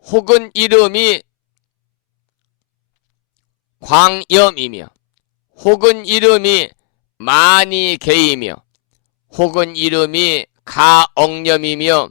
혹은 이름이 광염이며, 혹은 이름이 마니개이며, 혹은 이름이 가억념이며,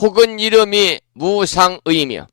혹은 이름이 무상의며,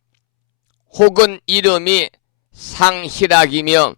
혹은 이름이 상희락이며,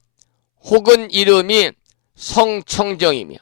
혹은 이름이 성청정이며,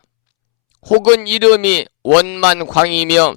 혹은 이름이 원만광이며,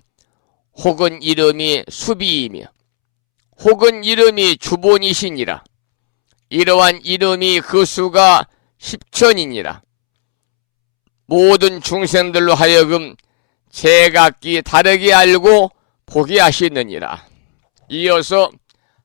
혹은 이름이 수비이며, 혹은 이름이 주본이시니라. 이러한 이름이 그 수가 십천이니라. 모든 중생들로 하여금 제각기 다르게 알고 보게 하시느니라. 이어서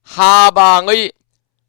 하방의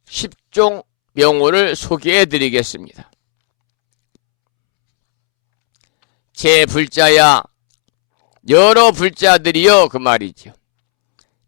10종 명호를 소개해 드리겠습니다. 제 불자야 여러 불자들이여 그 말이죠.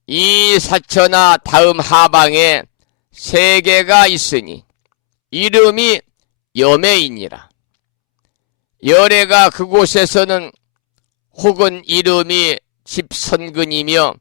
이 사천하 다음 하방에 세 개가 있으니 이름이 염해이니라. 열애가 그곳에서는 혹은 이름이 집선근이며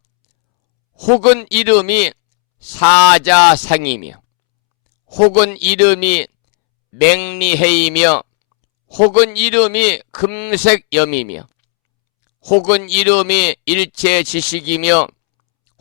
혹은 이름이 사자상이며 혹은 이름이 맹리해이며 혹은 이름이 금색염이며 혹은 이름이 일체지식이며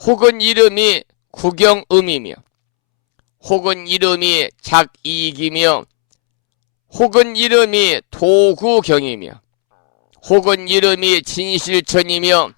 혹은 이름이 구경음이며 혹은 이름이 작이익이며 혹은 이름이 도구경이며 혹은 이름이 진실천이며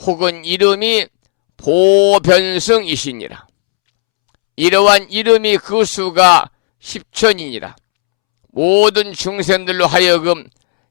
혹은 이름이 보변승이시니라. 이러한 이름이 그 수가 10천이니라. 모든 중생들로 하여금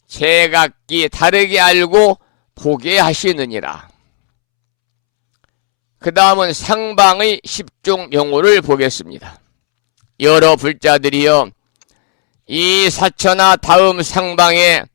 제각기 다르게 알고 보게 하시느니라. 그 다음은 상방의 10종 명호를 보겠습니다. 여러 불자들이여 이 사천하 다음 상방에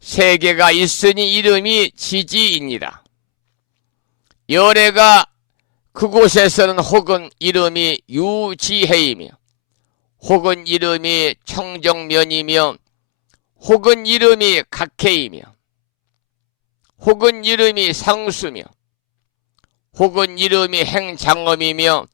세 개가 있으니 이름이 지지이니라. 열애가 그곳에서는 혹은 이름이 유지해이며 혹은 이름이 청정면이며 혹은 이름이 각해이며 혹은 이름이 상수며 혹은 이름이 행장엄이며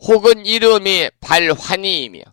혹은 이름이 발환이이며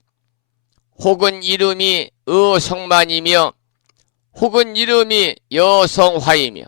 혹은 이름이 의성만이며 혹은 이름이 여성화이며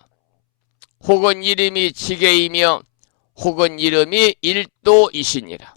혹은 이름이 지게이며 혹은 이름이 일도이시니라.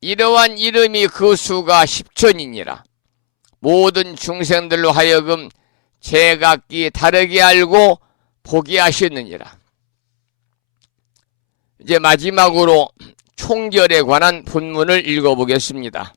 이러한 이름이 그 수가 10천이니라. 모든 중생들로 하여금 제각기 다르게 알고 보게 하시느니라. 이제 마지막으로 총결에 관한 본문을 읽어보겠습니다.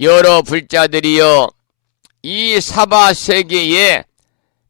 여러 불자들이여 이 사바세계에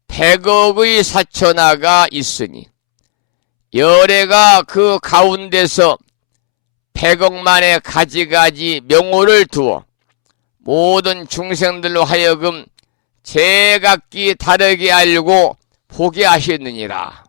100억의 사천하가 있으니 열애가 그 가운데서 100억만의 가지가지 명호를 두어 모든 중생들로 하여금 제각기 다르게 알고 보게 하시느니라.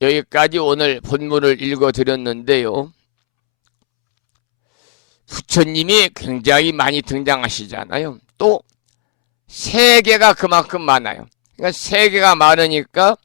여기까지 오늘 본문을 읽어드렸는데요. 부처님이 굉장히 많이 등장하시잖아요. 또 세계가 그만큼 많아요. 그러니까 세계가 많으니까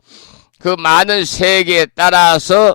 그 많은 세계에 따라서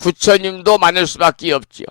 부처님도 많을 수밖에 없지요.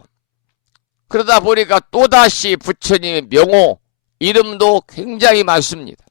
그러다 보니까 또다시 부처님의 명호, 이름도 굉장히 많습니다.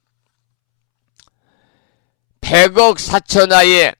100억 사천하에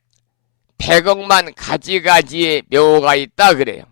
100억만 가지가지의 명호가 있다 그래요.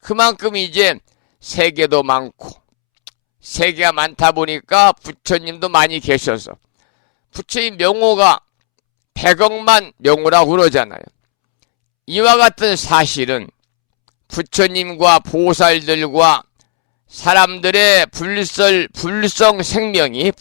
그만큼 이제 세계도 많고 세계가 많다 보니까 부처님도 많이 계셔서 부처님 명호가 100억만 명호라고 그러잖아요. 이와 같은 사실은 부처님과 보살들과 사람들의 불성 생명이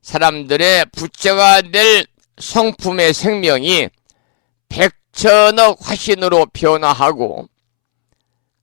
사람들의 부처가 될 성품의 생명이 100천억 화신으로 변화하고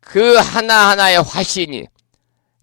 그 하나하나의 화신이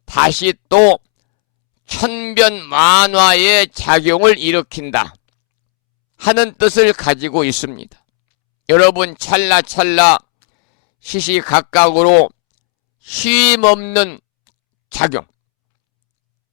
다시 또 천변만화의 작용을 일으킨다 하는 뜻을 가지고 있습니다. 여러분 찰나찰나 시시각각으로 쉼없는 작용,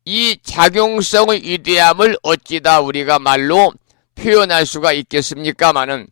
이 작용성의 위대함을 어찌다 우리가 말로 표현할 수가 있겠습니까마는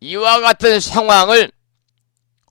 이와 같은 상황을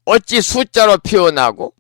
어찌 숫자로 표현하고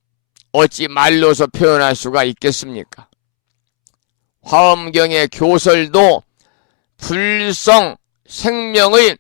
어찌 말로서 표현할 수가 있겠습니까? 화엄경의 교설도 불성 생명의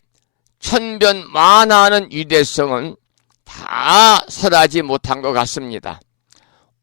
천변만화하는 위대성은 다 설하지 못한 것 같습니다.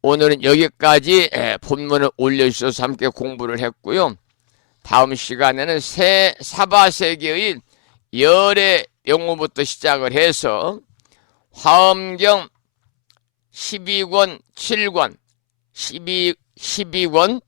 오늘은 여기까지 본문을 올려주셔서 함께 공부를 했고요. 다음 시간에는 사바세계의 열의 명호부터 시작을 해서 화엄경 12권 7권 12권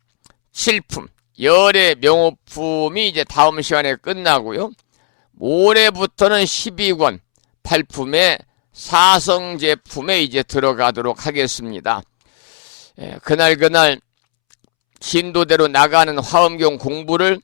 7품 열의 명호품이 이제 다음 시간에 끝나고요. 모레부터는 12권 8품의 사성 제품에 이제 들어가도록 하겠습니다. 그날 진도대로 나가는 화엄경 공부를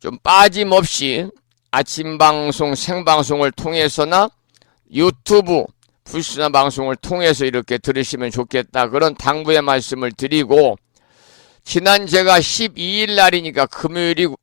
좀 빠짐없이 아침 방송, 생방송을 통해서나 유튜브 불순한 방송을 통해서 이렇게 들으시면 좋겠다. 그런 당부의 말씀을 드리고, 지난 제가 12일 날이니까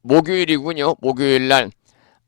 목요일이군요. 목요일 날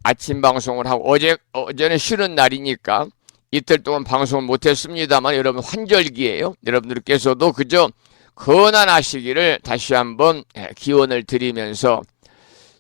아침 방송을 하고 어제는 쉬는 날이니까 이틀 동안 방송을 못했습니다만 여러분 환절기예요. 여러분들께서도 그저 건안하시기를 다시 한번 기원을 드리면서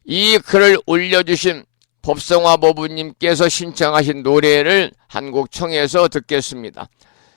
이 글을 올려주신 법성화 법우님께서 신청하신 노래를 한 곡 청해서 듣겠습니다.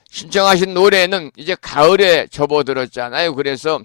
신청하신 노래는 이제 가을에 접어들었잖아요. 그래서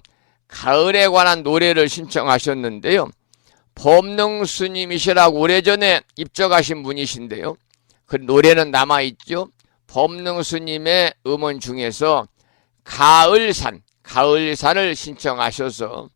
가을에 관한 노래를 신청하셨는데요. 법능 스님이시라고 오래전에 입적하신 분이신데요. 그 노래는 남아있죠. 법능 스님의 음원 중에서 가을산을 신청하셔서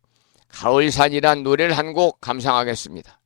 가을산이란 노래를 한 곡 감상하겠습니다.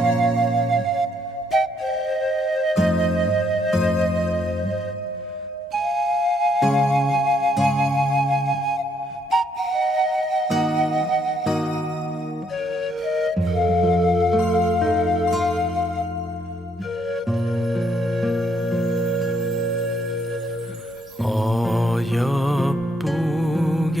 어여쁘게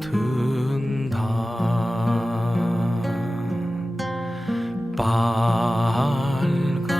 물든다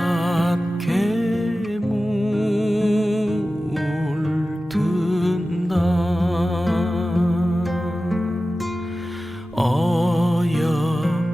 빨갛게 물든다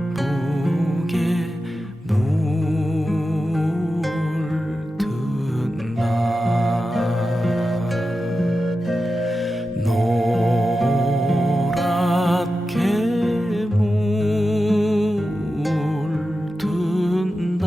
어여쁘게 노랗게 물든다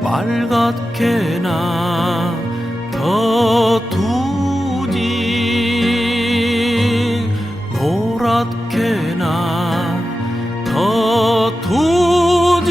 빨갛게 나 더 두지 노랗게 나 더 두지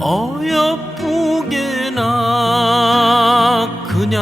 어여쁘게 나 그냥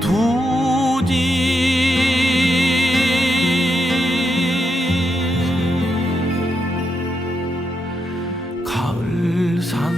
두지 가을산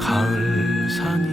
가을산이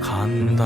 간다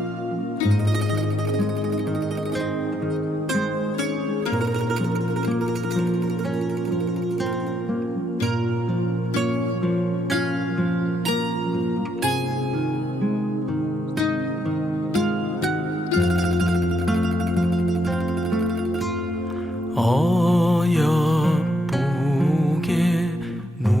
어여쁘게 물든다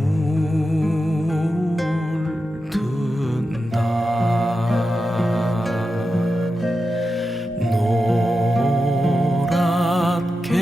노랗게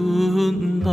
물든다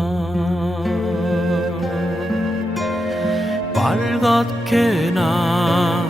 빨갛게 나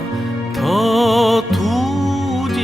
더 두지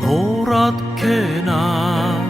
노랗게 나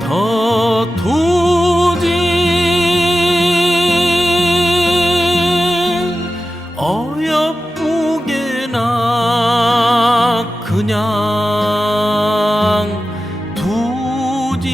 더 두지 어여쁘게 나 그냥 두지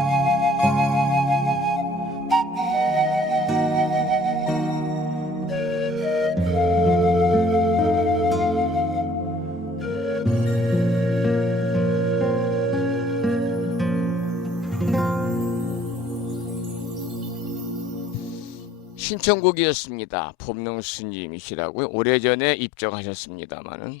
신청곡이었습니다. 법능 스님이시라고요. 오래전에 입정하셨습니다마는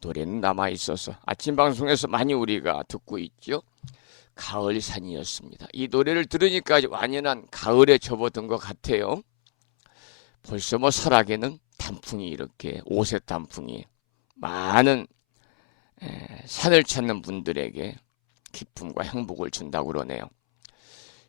노래는 남아 있어서 아침 방송에서 많이 우리가 듣고 있죠. 가을산이었습니다. 이 노래를 들으니까 완연한 가을에 접어든 것 같아요. 벌써 뭐 설악에는 단풍이 이렇게 오색 단풍이 많은 산을 찾는 분들에게 기쁨과 행복을 준다고 그러네요.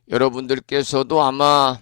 여러분들께서도 아마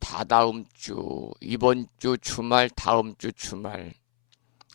다다음 주, 이번 주 주말, 다음 주 주말,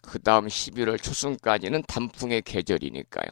그 다음 11월 초순까지는 단풍의 계절이니까요.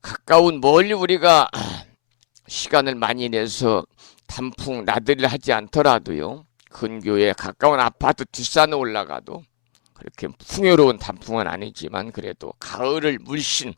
가까운 멀리 우리가 시간을 많이 내서 단풍 나들이를 하지 않더라도요. 근교에 가까운 아파트 뒷산에 올라가도 그렇게 풍요로운 단풍은 아니지만 그래도 가을을 물씬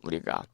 우리가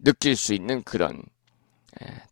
느낄 수 있는 그런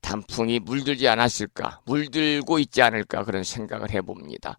단풍이 물들지 않았을까, 물들고 있지 않을까 그런 생각을 해봅니다.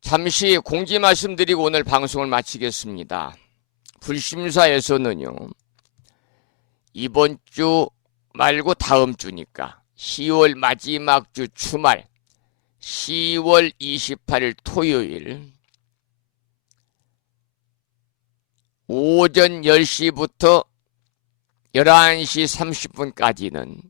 잠시 공지 말씀드리고 오늘 방송을 마치겠습니다. 불심사에서는요, 이번 주 말고 다음 주니까 10월 마지막 주 주말 10월 28일 토요일 오전 10시부터 11시 30분까지는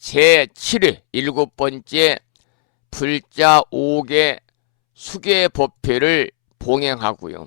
제7회 7번째 불자 5개 수계법회를 봉행하고요.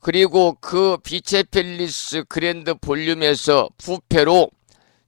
그리고 그 비체 팰리스 그랜드 볼륨에서 부패로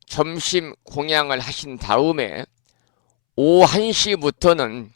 점심 공양을 하신 다음에 오후 1시부터는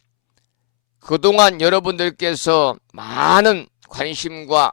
그동안 여러분들께서 많은 관심과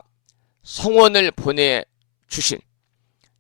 성원을 보내주신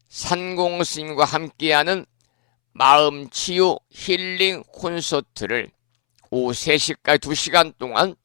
산공스님과 함께하는 마음치유 힐링 콘서트를 오후 3시까지 2시간 동안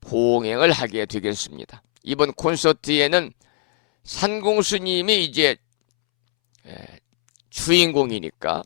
봉행을 하게 되겠습니다. 이번 콘서트에는 산공스님이 이제 주인공이니까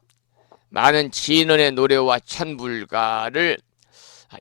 많은 진원의 노래와 찬불가를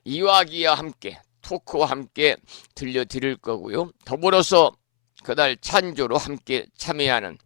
이화기와 함께 토크와 함께 들려드릴 거고요. 더불어서 그날 찬조로 함께 참여하는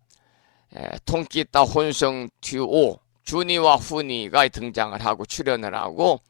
통기타 혼성 듀오 준이와 훈이가 등장을 하고 출연을 하고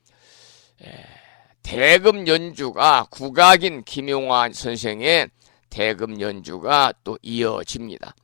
대금 연주가 국악인 김용환 선생의 대금 연주가 또 이어집니다.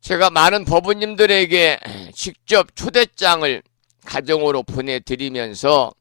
제가 많은 법우님들에게 직접 초대장을 가정으로 보내드리면서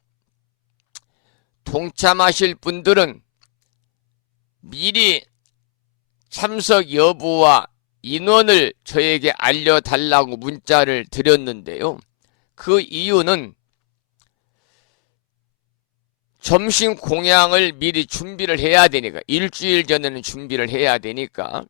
동참하실 분들은 미리 참석 여부와 인원을 저에게 알려달라고 문자를 드렸는데요. 그 이유는 점심 공양을 미리 준비를 해야 되니까, 일주일 전에는 준비를 해야 되니까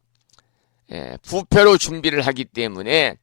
부패로 준비를 하기 때문에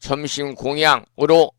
점심 공양으로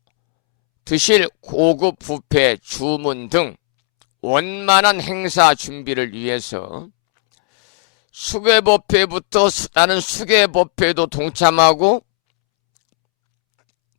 드실 고급 부패 주문 등 원만한 행사 준비를 위해서 수계법회부터 나는 수계법회도 동참하고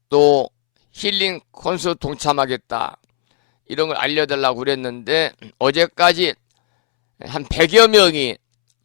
또 힐링 콘서트 동참하겠다 이런 걸 알려달라고 그랬는데 어제까지 한 100여 명이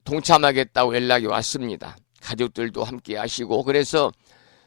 동참하겠다고 연락이 왔습니다. 가족들도 함께 하시고 그래서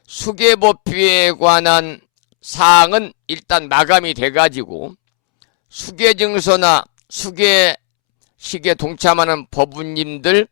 수계법회에 관한 사항은 일단 마감이 돼가지고 수계증서나 수계식에 동참하는 법우님들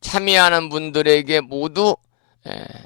참여하는 분들에게 모두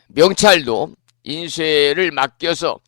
명찰도 인쇄를 맡겨서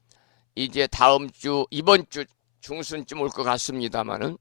이제 다음 주 이번 주 중순쯤 올 것 같습니다만은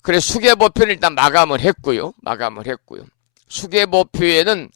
그래 수계법회는 일단 마감을 했고요. 수계법회에는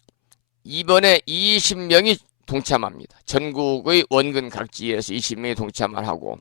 이번에 20명이 동참합니다. 전국의 원근 각지에서 20명이 동참을 하고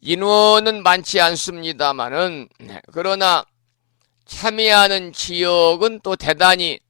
인원은 많지 않습니다만은 그러나 참여하는 지역은 또 대단히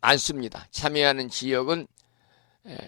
많습니다. 참여하는 지역은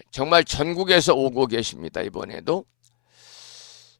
정말 전국에서 오고 계십니다. 이번에도.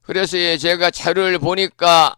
그래서 제가 자료를 보니까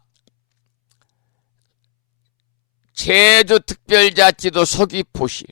제주특별자치도 서귀포시,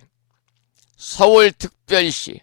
서울특별시,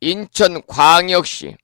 인천광역시,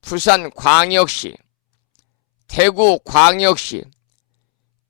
부산광역시, 대구광역시,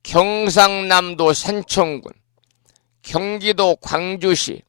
경상남도 산청군, 경기도 광주시,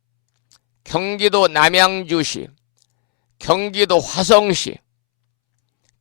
경기도 남양주시, 경기도 화성시,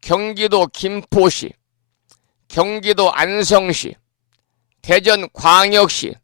경기도 김포시, 경기도 안성시, 대전 광역시,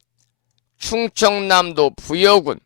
충청남도 부여군,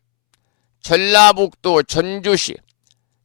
전라북도 전주시,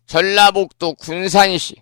전라북도 군산시,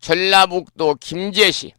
전라북도 김제시,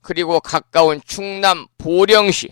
그리고 가까운 충남 보령시,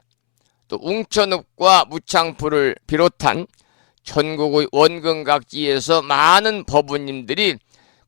또 웅천읍과 무창포를 비롯한 전국의 원근 각지에서 많은 법부님들이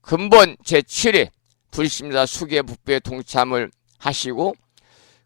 근본 제7회 불심사 수계법회에 동참을 하시고,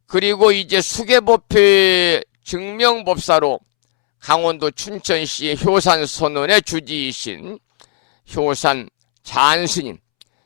그리고 이제 수계법회 증명법사로 강원도 춘천시의 효산선원의 주지이신 효산 잔스님,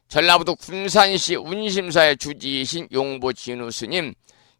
전라북도 군산시 운심사의 주지이신 용보진우스님,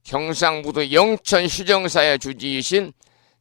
경상북도 영천 휴정사의 주지이신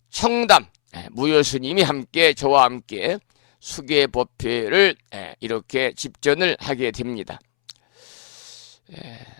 청담 무효스님이 함께 저와 함께 수계법회를 이렇게 집전을 하게 됩니다.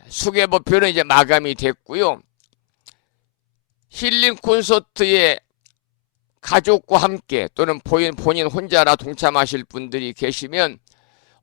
수계법회는 이제 마감이 됐고요. 힐링 콘서트에 가족과 함께 또는 본인 혼자라 동참하실 분들이 계시면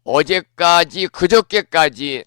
어제까지 그저께까지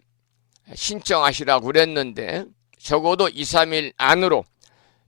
신청하시라고 그랬는데 적어도 2, 3일 안으로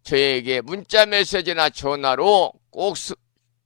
저에게 문자 메시지나 전화로 꼭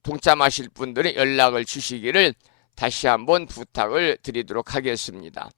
동참하실 분들이 연락을 주시기를 다시 한번 부탁을 드리도록 하겠습니다.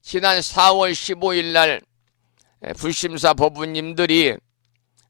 지난 4월 15일 날 불심사 법부님들이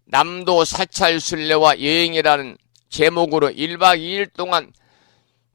남도 사찰순례와 여행이라는 제목으로 1박 2일 동안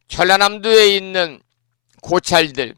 전라남도에 있는 고찰들,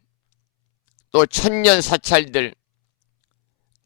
또 천년 사찰들,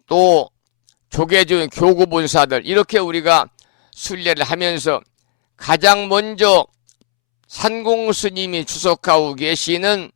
또 조계종 교구본사들, 이렇게 우리가 순례를 하면서 가장 먼저 산공스님이 주석하고 계시는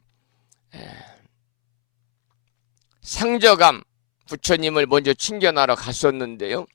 상저감 부처님을 먼저 친견하러 갔었는데요.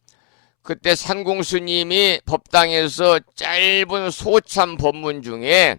그때 산공스님이 법당에서 짧은 소참 법문 중에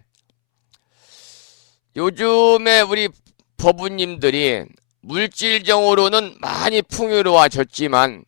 요즘에 우리 법부님들이 물질적으로는 많이 풍요로워졌지만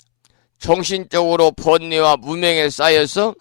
정신적으로 번뇌와 무명에 쌓여서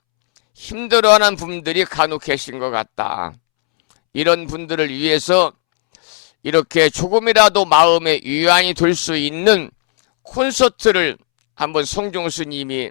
힘들어하는 분들이 간혹 계신 것 같다. 이런 분들을 위해서 이렇게 조금이라도 마음의 위안이 될 수 있는 콘서트를 한번 성종스님이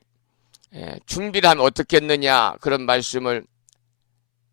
준비를 하면 어떻겠느냐, 그런 말씀을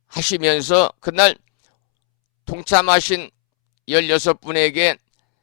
하시면서 그날 동참하신 16분에게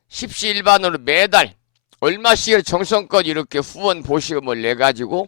십시일반으로 매달 얼마씩 정성껏 이렇게 후원 보시금을 내가지고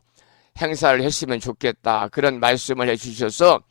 행사를 했으면 좋겠다, 그런 말씀을 해주셔서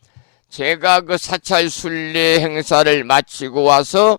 제가 그 사찰 순례 행사를 마치고 와서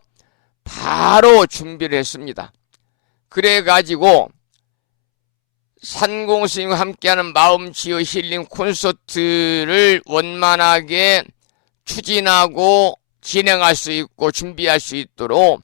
바로 준비를 했습니다. 그래가지고 산공스님과 함께하는 마음치유 힐링 콘서트를 원만하게 추진하고 진행할 수 있고 준비할 수 있도록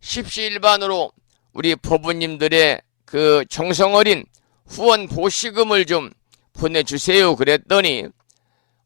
십시일반으로 우리 법부님들의 그 정성어린 후원 보시금을 좀 보내주세요 그랬더니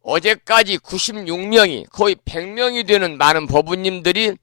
어제까지 96명이 거의 100명이 되는 많은 법부님들이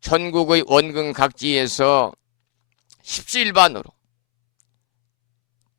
전국의 원근 각지에서 십시일반으로,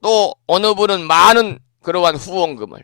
또 어느 분은 많은 그러한 후원금을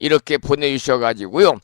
이렇게 보내주셔가지고요,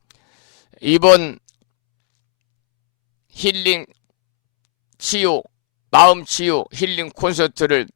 이번 힐링 치유, 마음 치유 힐링 콘서트를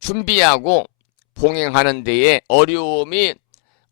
준비하고 봉행하는 데에 어려움이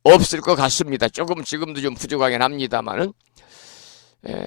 없을 것 같습니다. 조금 지금도 좀 부족하긴 합니다만은,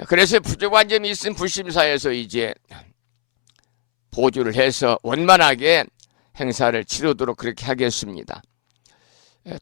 그래서 부족한 점이 있으면 불심사에서 이제 보조를 해서 원만하게 행사를 치르도록 그렇게 하겠습니다.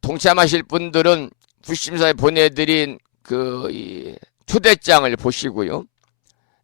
동참하실 분들은 불심사에 보내드린 그 초대장을 보시고요,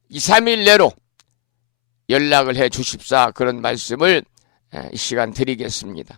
2, 3일 내로 연락을 해 주십사, 그런 말씀을 이 시간 드리겠습니다.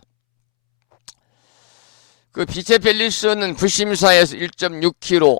그 빛의 팰리스는 불심사에서 1.6km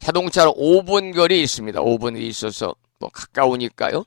자동차로 5분 거리 있습니다. 5분이 있어서 뭐 가까우니까요.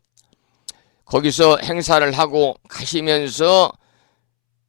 거기서 행사를 하고 가시면서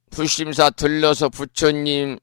불심사 들러서 부처님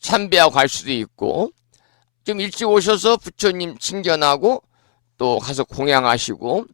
참배하고 갈 수도 있고, 좀 일찍 오셔서 부처님 친견하고 또 가서 공양하시고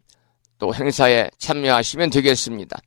또 행사에 참여하시면 되겠습니다.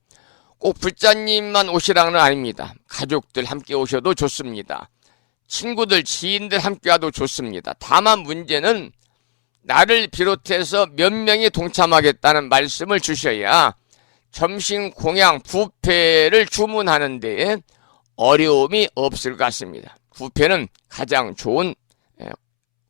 꼭 불자님만 오시라는 건 아닙니다. 가족들 함께 오셔도 좋습니다. 친구들, 지인들 함께 와도 좋습니다. 다만 문제는 나를 비롯해서 몇 명이 동참하겠다는 말씀을 주셔야 점심 공양 부페를 주문하는 데에 어려움이 없을 것 같습니다. 부페는 가장 좋은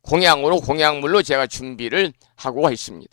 공양물로 제가 준비를 하고 있습니다.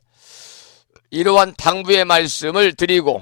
이러한 당부의 말씀을 드리고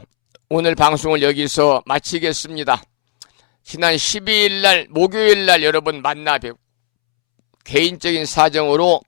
오늘 방송을 여기서 마치겠습니다. 지난 12일 날 목요일 날 여러분 만나 뵙고 개인적인 사정으로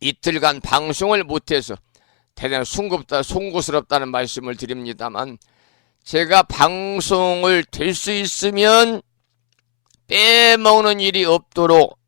이틀간 방송을 못해서 대단히 송구스럽다는 말씀을 드립니다만, 제가 방송을 될 수 있으면 빼먹는 일이 없도록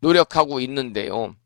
노력하고 있는데요.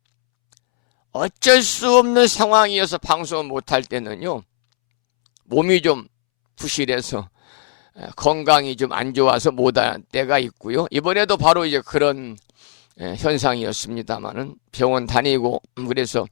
어쩔 수 없는 상황이어서 방송을 못할 때는요, 몸이 좀 부실해서 건강이 좀 안 좋아서 못할 때가 있고요. 이번에도 바로 이제 그런 현상이었습니다만은 병원 다니고 그래서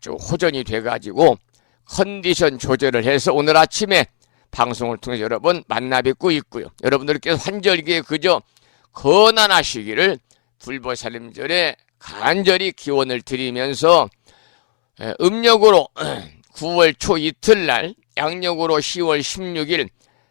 좀 호전이 돼가지고 컨디션 조절을 해서 오늘 아침에 방송을 통해서 여러분 만나 뵙고 있고요. 여러분들께서 환절기에 그저 건안하시기를 불보살림절에 간절히 기원을 드리면서 음력으로 9월 초 이틀날, 양력으로 10월 16일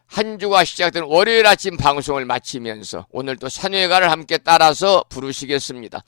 한 주가 시작된 월요일 아침 방송을 마치면서 오늘 또 산회가를 함께 따라서 부르시겠습니다.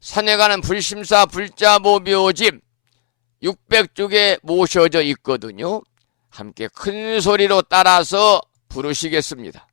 산회가는 불심사 불자보묘집 600쪽에 모셔져 있거든요. 함께 큰 소리로 따라서 부르시겠습니다.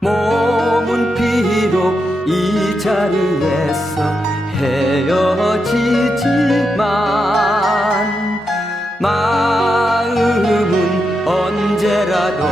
몸은 비록 이 자리에서 헤어지지만 마음은 언제라도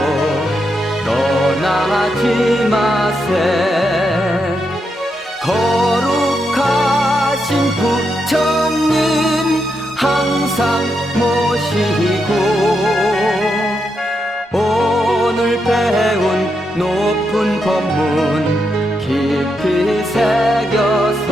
떠나지 마세. 거룩하신 부처님 항상 모시고 오늘 배운 높은 법문 깊이 새겨서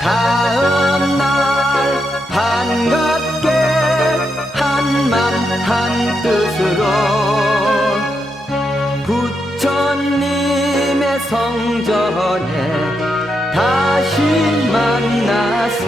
다음날 반갑게 한맘 한뜻으로 부처님의 성전에 다시 만나세.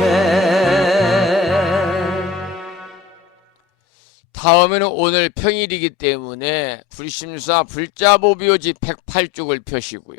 다음에는 오늘 평일이기 때문에 불심사 불자보묘지 108쪽을 펴시고요.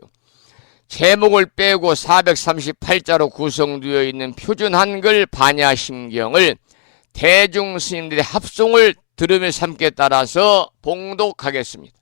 제목을 빼고 438자로 구성되어 있는 표준 한글 반야심경을 대중 스님들의 합송을 들으면서 함께 따라서 봉독하겠습니다.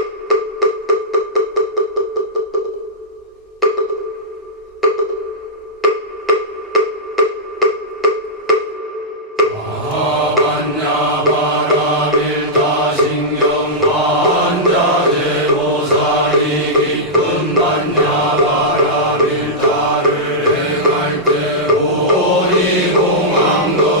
공항도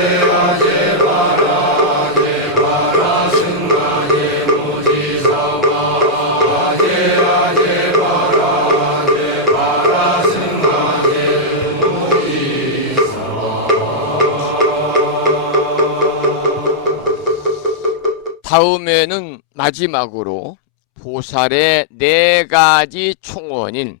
다음에는 마지막으로 보살의 4가지 총원인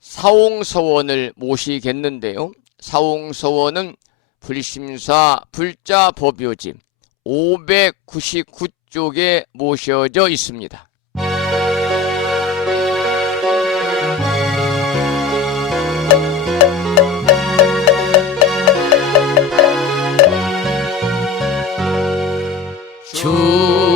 사홍서원을 모시겠는데요. 사홍서원은 불심사 불자법요집 599쪽에 모셔져 있습니다.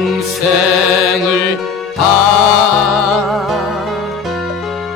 중생을 다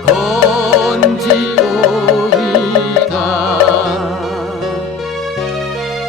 건지오리다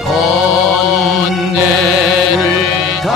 번뇌를 다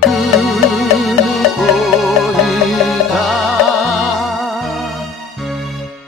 끊으오리다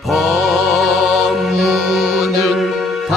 법문을 다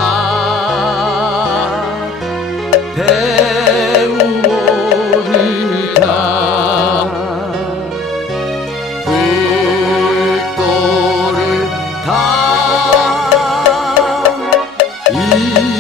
배우오리다 불도를 다 이루오리다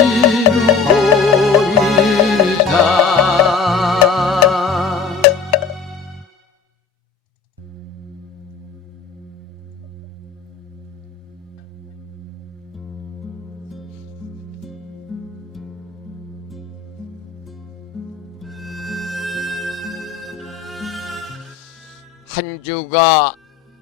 한 주가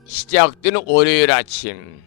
시작되는 월요일 아침,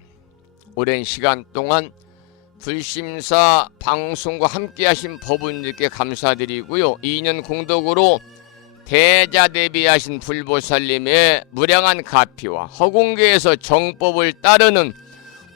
오랜 시간 동안 불심사 방송과 함께 하신 법운들께 감사드리고요. 2년 공덕으로 대자대비하신 불보살님의 무량한 가피와 허공계에서 정법을 따르는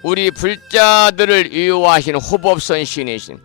우리 불자들을 유효하신 호법선 신이신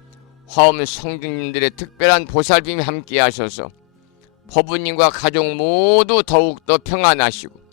화엄 성중님들의 특별한 보살핌이 함께 하셔서 법우님과 가족 모두 더욱더 평안하시고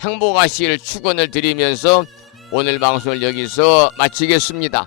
행복하시기를 축원을 드리면서 오늘 방송을 여기서 마치겠습니다.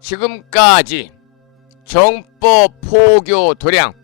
지금까지 정법 포교 도량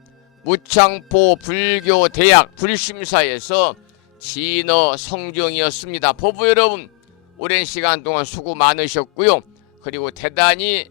무창포 불교 대학 불심사에서 진어 성정이었습니다. 법우 여러분 오랜 시간 동안 수고 많으셨고요. 그리고 대단히